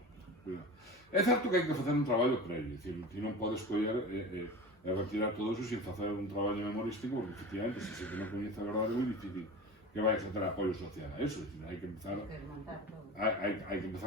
É certo que hai que facer un traballo previo, ti non podes coller e retirar todo iso sin facer un traballo memorístico, porque efectivamente, se se non coñece a verdade, é moi difícil que vai a ter apoio social a eso. Hai que empezar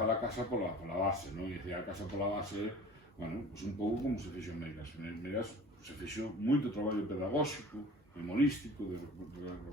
a casa pola base, non? E a casa pola base, bueno, pues un pouco como se fixo en Megas. En Megas se fixo moito traballo pedagóxico, memorístico, de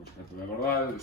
rescate da verdade, de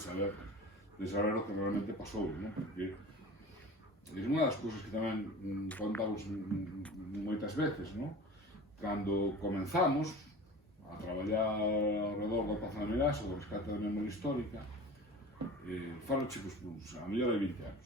saber o que realmente pasou, non? Porque é unha das cousas que tamén contamos moitas veces, non? Cando comenzamos a traballar alrededor da Praza de Megas, o rescate da memoria histórica, falo chicos, a mellor de 20 anos.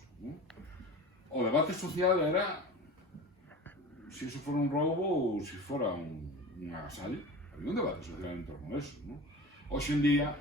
O debate social era se iso fora un roubo ou se fora un agasallo. Había un debate social en torno a eso. Hoxe en día,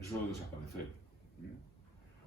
iso desapareceu.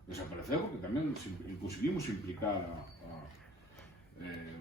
Desapareceu porque tamén conseguimos implicar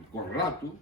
co relato,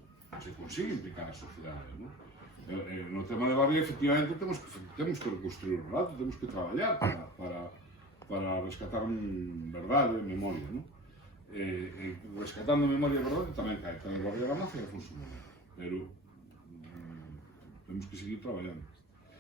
se consigue implicar a sociedade. No tema de Barrio, efectivamente, temos que reconstruir o relato, temos que traballar para rescatar verdade, memoria. Rescatando memoria e verdade tamén cae tamén Rodríguez Maza e Alfonso Molina, pero temos que seguir traballando.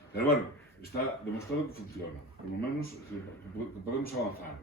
Pero bueno, está demostrado que funciona, por lo menos que podemos avanzar.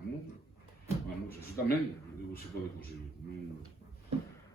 Bueno, eso tamén se pode conseguir.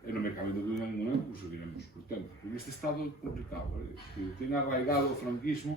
E non me cabe dúbida ninguna que conseguiremos por tempo. En este estado é complicado, que ten arraigado o franquismo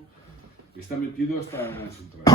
e está metido hasta en as entradas.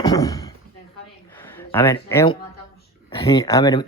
A ver,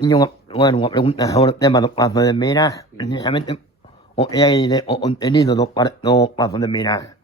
unha pregunta sobre o tema do Pazo de Meirás, precisamente o contenido do Pazo de Meirás.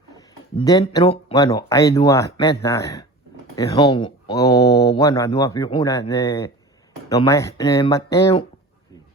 Dentro, bueno, hai dúas pezas que son, as dúas figuras do Maestre Mateo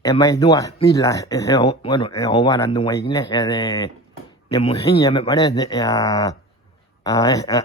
e máis dúas pilas que se roubaran dunha iglesia de Muxiña, me parece, e a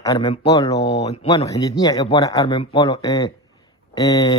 Armenpolo, se dicía que fora Armenpolo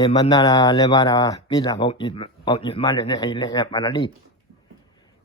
mandara a levar as pilas bautismales desa iglesia para ali.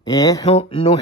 E eso non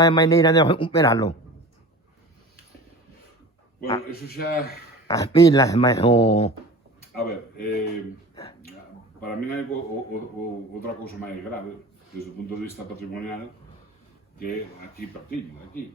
hai maneira de recuperarlo. Bueno, eso xa as pilas, máis o... A ver, para mí hai outra cousa máis grave, desde o punto de vista patrimonial, que aquí pertinho, aquí,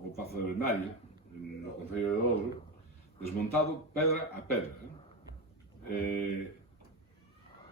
o Pazo de Vendaña, no Concello de Douro, desmontado pedra a pedra.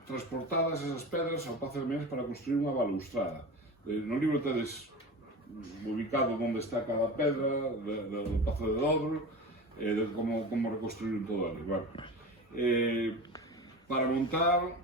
Transportadas esas pedras ao Pazo de Meiras para construir unha balaustrada. No libro tedes ubicado onde está cada pedra do Pazo de Douro, de como reconstruir todo ali. Bueno, para montar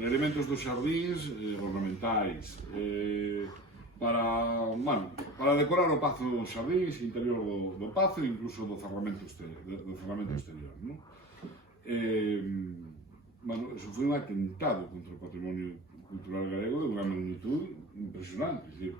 elementos dos xardíns ornamentais, para decorar o Pazo dos xardíns, interior do Pazo e incluso do cerramento exterior. ¿No? Eso foi un atentado contra o patrimonio cultural galego de unha magnitud impresionante. Es decir,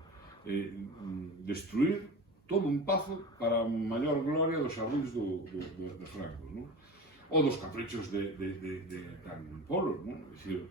destruir todo un pazo para a maior gloria dos xardíns de Franco, ¿no? Ou dos caprichos de Carmen Polo, ¿no? Es decir,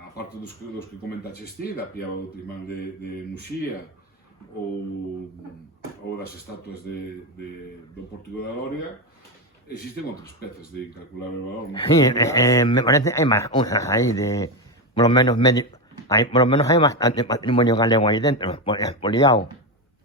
a parte dos que comentaches ti, da Pía Bautismal de Muxía ou das estatuas do Pórtico da Gloria, existen outras pezas de incalculable valor. ¿No? Sí, me parece hai máis cousas aí de... Por lo menos hai bastante patrimonio galego aí dentro, expoliado.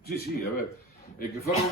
Sí, a ver, que foron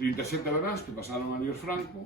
37 veráns que pasaron a Líos Franco,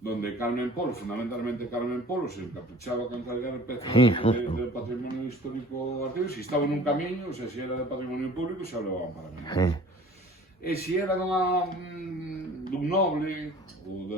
donde Carmen Polo, fundamentalmente Carmen Polo, se encaprichaba con cargar pezas de patrimonio histórico artístico, se estaba nun camiño, o sea, se era de patrimonio público, xa o levaban para mí. E se era dun noble, ou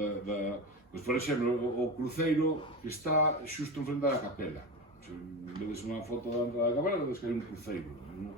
pues, por exemplo, o cruceiro que está xusto en frente da capela. O sea, vedes unha foto da entrada da capela, vedes que hai un cruceiro. ¿No?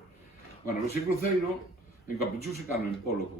Bueno, ese cruceiro encapuchouse Carmen Polo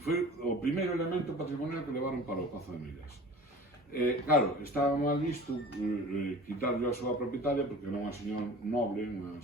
foi o primeiro elemento patrimonial que levaron para o Pazo de Meiras. Claro, estaba mal visto quitarlo a súa propietaria porque era unha señora noble, unha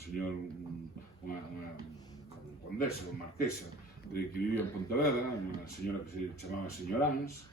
condesa ou marquesa que vivía en Pontevedra, unha señora que se chamaba Señoráns.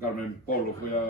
Carmen Polo foi a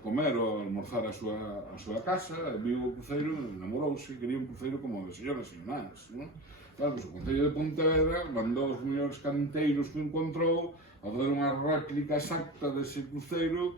comer ou a almorzar a súa casa, viu o cruceiro, enamorouse, quería un cruceiro como o de señora Señoráns. Claro, pues, o Concello de Pontevedra mandou os mellores canteiros que encontrou a fazer unha réplica exacta dese cruceiro,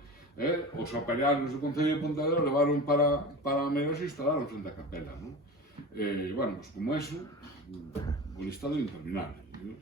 os apelarios do Concello de Pontevedra levaron para Meiras e instalaron frente á capela. ¿No? Bueno, pues como eso, o listado interminable. ¿No?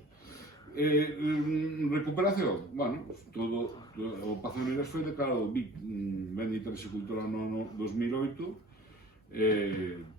Recuperación, bueno, pues, todo o Pazo de Meiras foi declarado ben de interese cultural no 2008.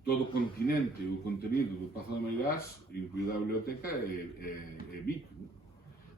Todo o continente, o contenido do Pazo de Meiras, incluída a biblioteca, é BIC.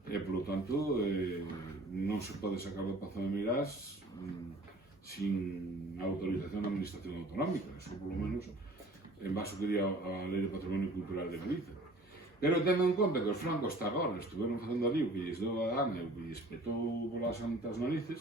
Por lo tanto, non se pode sacar do Pazo de Meiras sin autorización da Administración Autonómica. Eso, por lo menos, en base que diría a Lei de Patrimonio Cultural de Galicia. Pero tendo en conta que os francos hasta agora estuveron facendo ali o que lles deu a gana e o que lles petou polas santas narices,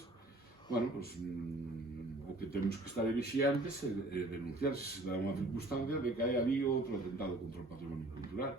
bueno, pues, o que temos que estar vixiantes é denunciar se dá unha circunstancia de que hai ali outro atentado contra o patrimonio cultural.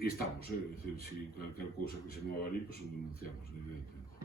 E estamos, é dicir, se calquer cousa que se mova ali, pues o denunciamos, evidentemente.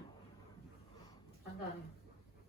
Antonio.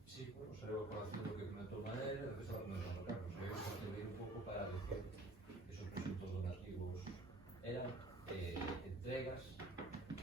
Sí, bueno, será a colación do que comentou Manel, que estaba comentando Carlos, eu contribuir un pouco para decir que esos presuntos donativos eran entregas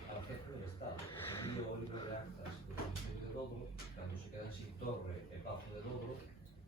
ao jefe del Estado. O libro de actas do Concello de Douro, cando se quedan sin torre e Pazo de Douro,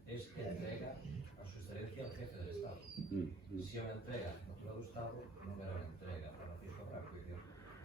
es entrega a su excelencia ao jefe del Estado. Se é unha entrega natural do Estado, non era unha entrega para Francisco Franco.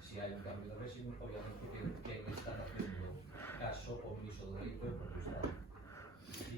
Se hai un cambio de régimen, obviamente que quen está facendo caso omiso do delito é o propio Estado.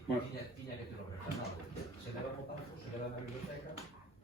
Tiña que ter o reclamado. Se levan o Pazo, se levan a biblioteca,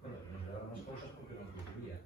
bueno, nos levan as cousas porque non concluía.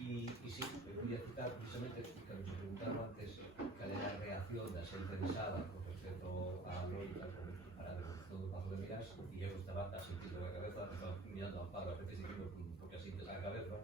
E sí, eu quería citar precisamente, cando se preguntaba antes cal era a reacción da xente interesada con respecto á loita para a devolución do Pazo de Meiras, e eu estaba asentindo a cabeza, estaba mirando a Amparo, a veces seguindo porque asintes a cabeza,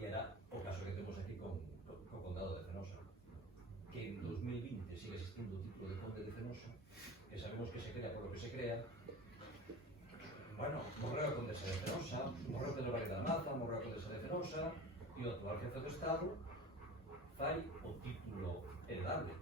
e era o caso que temos aquí con o Condado de Fenosa, que en 2020 sigue existindo o título de Conde de Fenosa, que sabemos que se crea por lo que se crea. Bueno, morreu a Condesa de Fenosa, morreu Pedro Varela da Maza, morreu a Condesa de Fenosa, e o actual jefe do Estado fai o título heredable,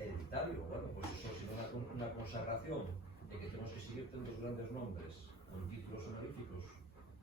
hereditario. Bueno, pois iso, se non é unha consagración e que temos que seguir tendo os grandes nombres con títulos honoríficos,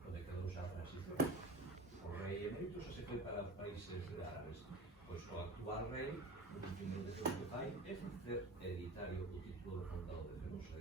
onde quedou xa Francisco, o rei eméritus, ese foi para os países árabes. Pois o actual rei, o último de que fai, é facer hereditario o título de condado de Fenosa.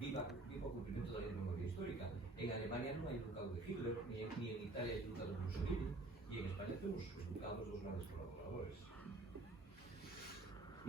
Viva o cumprimento da lei de memoria histórica. En Alemania non hai ducado de Hitler, ni en Italia hai ducado de Mussolini, e en España temos os ducados dos grandes colaboradores.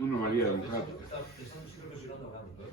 Unha María democrática. Estaba pensando si reflexionando hablando,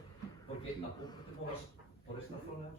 porque a pouco que te movas por esta zona,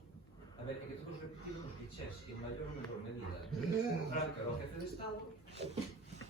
a ver, é que todos repetimos os clichés, en maior ou menor medida. Franco era o jefe de Estado,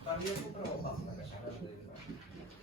para mí compraba o pazo na casa grande de Franco.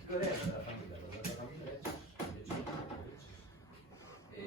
Pero era da familia,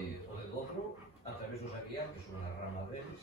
o del outro, a través dos Aguiar, que son a rama deles,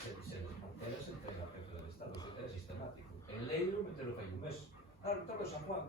se desmantela, se entrega a jefe del Estado, era sistemático. En Leiro metelo fai un mes. Claro, todo San Juan.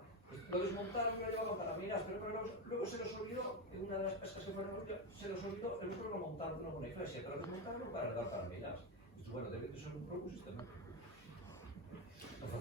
Lo desmontaron y lo llevaban para Minas, pero luego se los olvidó, en una de las pescas que fueron, se los olvidó, el otro lo montaron en una iglesia, pero desmontaron para dar para Minas. Entonces, bueno, debe de ser un poco sistemático.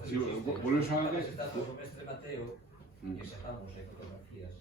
Sí, volvemos a ver. Está todo o mestre Mateo, que sepamos, hai fotografías.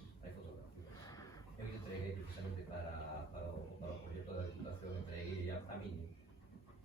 Eu entreguei precisamente para o proxecto da Diputación, entreguei a mí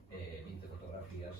20 fotografías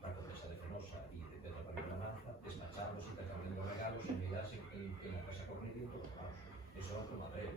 para a Condesa de Fenosa e de Pedro Pablo Mananza, despachamos, intercambiando regalos, enviarse en la casa cognitiva todos los lados. Eso é outro papel.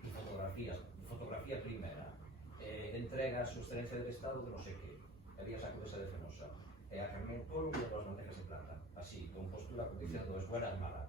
E fotografía primera, entrega a su excelencia del Estado de no sé qué, harías a Condesa de Fenosa, a Carmen Polo y a las bandejas de plata, así, con postura como diciendo es buena, es mala.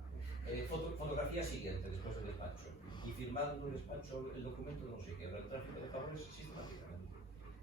Fotografía siguiente, después del despacho, y firmando en el despacho el documento de no sé qué, el tráfico de favores sistemáticamente.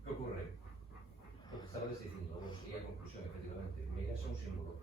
¿Qué ocurre? Lo que estabas diciendo vos, y a conclusión, efectivamente, mira, es un símbolo.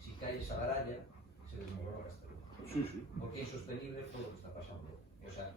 Si cae esa araya, se desmorona Castellón. Sí, sí. Porque es insostenible todo lo que está pasando. O sea,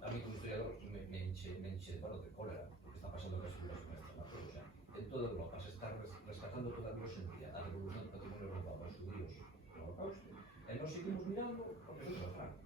a mí como historiador me enche, bueno, de cólera, lo que está pasando en las figuras humanas. O sea, en toda Europa se está rescatando todavía hoy en día a la revolución del patrimonio robado a los judíos, el holocausto. E nos seguimos mirando porque somos Franco.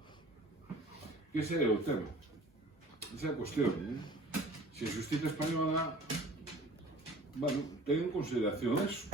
Que ese é o tema. Esa é a cuestión, non? Se a xustiza española, bueno, ten en consideración eso.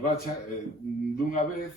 Racha dunha vez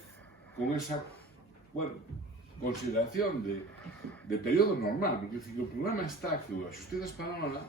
con esa, bueno, consideración de período normal, porque o problema está que a xustiza española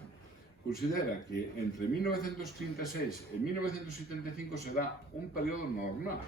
considera que entre 1936 e 1975 se dá un período normal,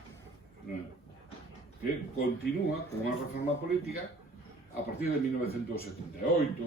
que continúa con unha reforma política a partir de 1978,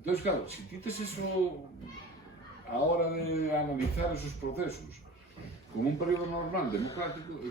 Entonces, claro, si quites eso a hora de analizar esos procesos como un período normal democrático, é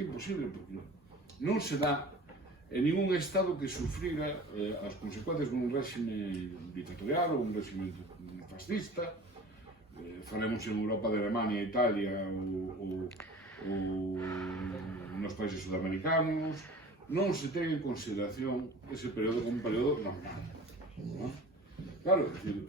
imposible, porque non se dá en ningún estado que sufrira as consecuencias dun réxime dictatorial ou un réxime fascista. Falemos en Europa de Alemania, Italia ou nos países sudamericanos, non se ten en consideración ese período como un período normal. Claro, é dicir,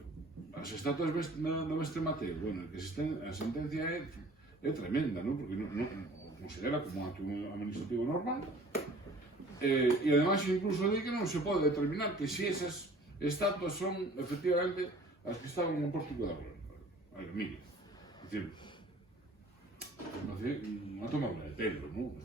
as estatuas do mestre Mateo, bueno, a sentencia é tremenda, non? Porque non considera como un acto administrativo normal, e además incluso di que non se pode determinar que si esas estatuas son efectivamente as que estaban no pórtico da Gloria. A ver, mire, é dicir, non tomamos de pelo, non?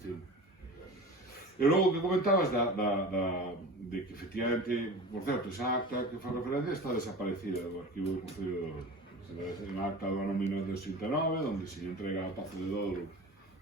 E logo que comentabas de que efectivamente, por certo, esa acta que foi referencia está desaparecida do arquivo do Concello de Douro. É unha acta do ano 1969, onde se lle entrega a Pazo de Douro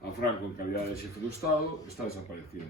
a Franco en calidad de xefe do Estado, está desaparecida.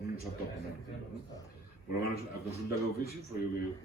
Non se atopa, non? Por lo menos a consulta que eu fixe foi o que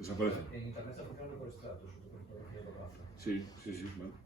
desaparece. En internet está funcionando por estratos, o Plaza. Sí, bueno.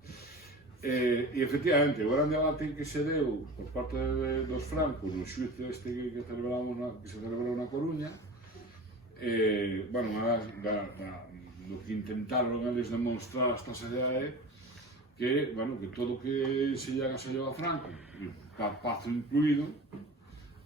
E efectivamente, o gran debate que se deu por parte dos francos no xuizo este que se celebrou na Coruña, bueno, do que intentaron eles demonstrar esta sociedade que, bueno, que todo o que se lle agasallou a Franco, Pazo incluído,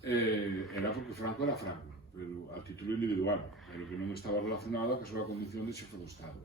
era porque Franco era Franco, pero a título individual, pero que non estaba relacionado a que a súa condición de xefe do Estado.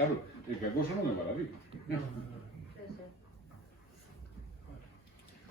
Claro, é que a cosa non é baladí.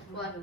Bueno.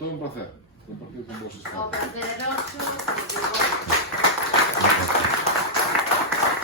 Todo un placer compartir con vos esta. O placer é noso.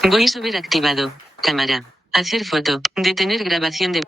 VoiceOver activado. Cámara. Hacer foto. Detener grabación de...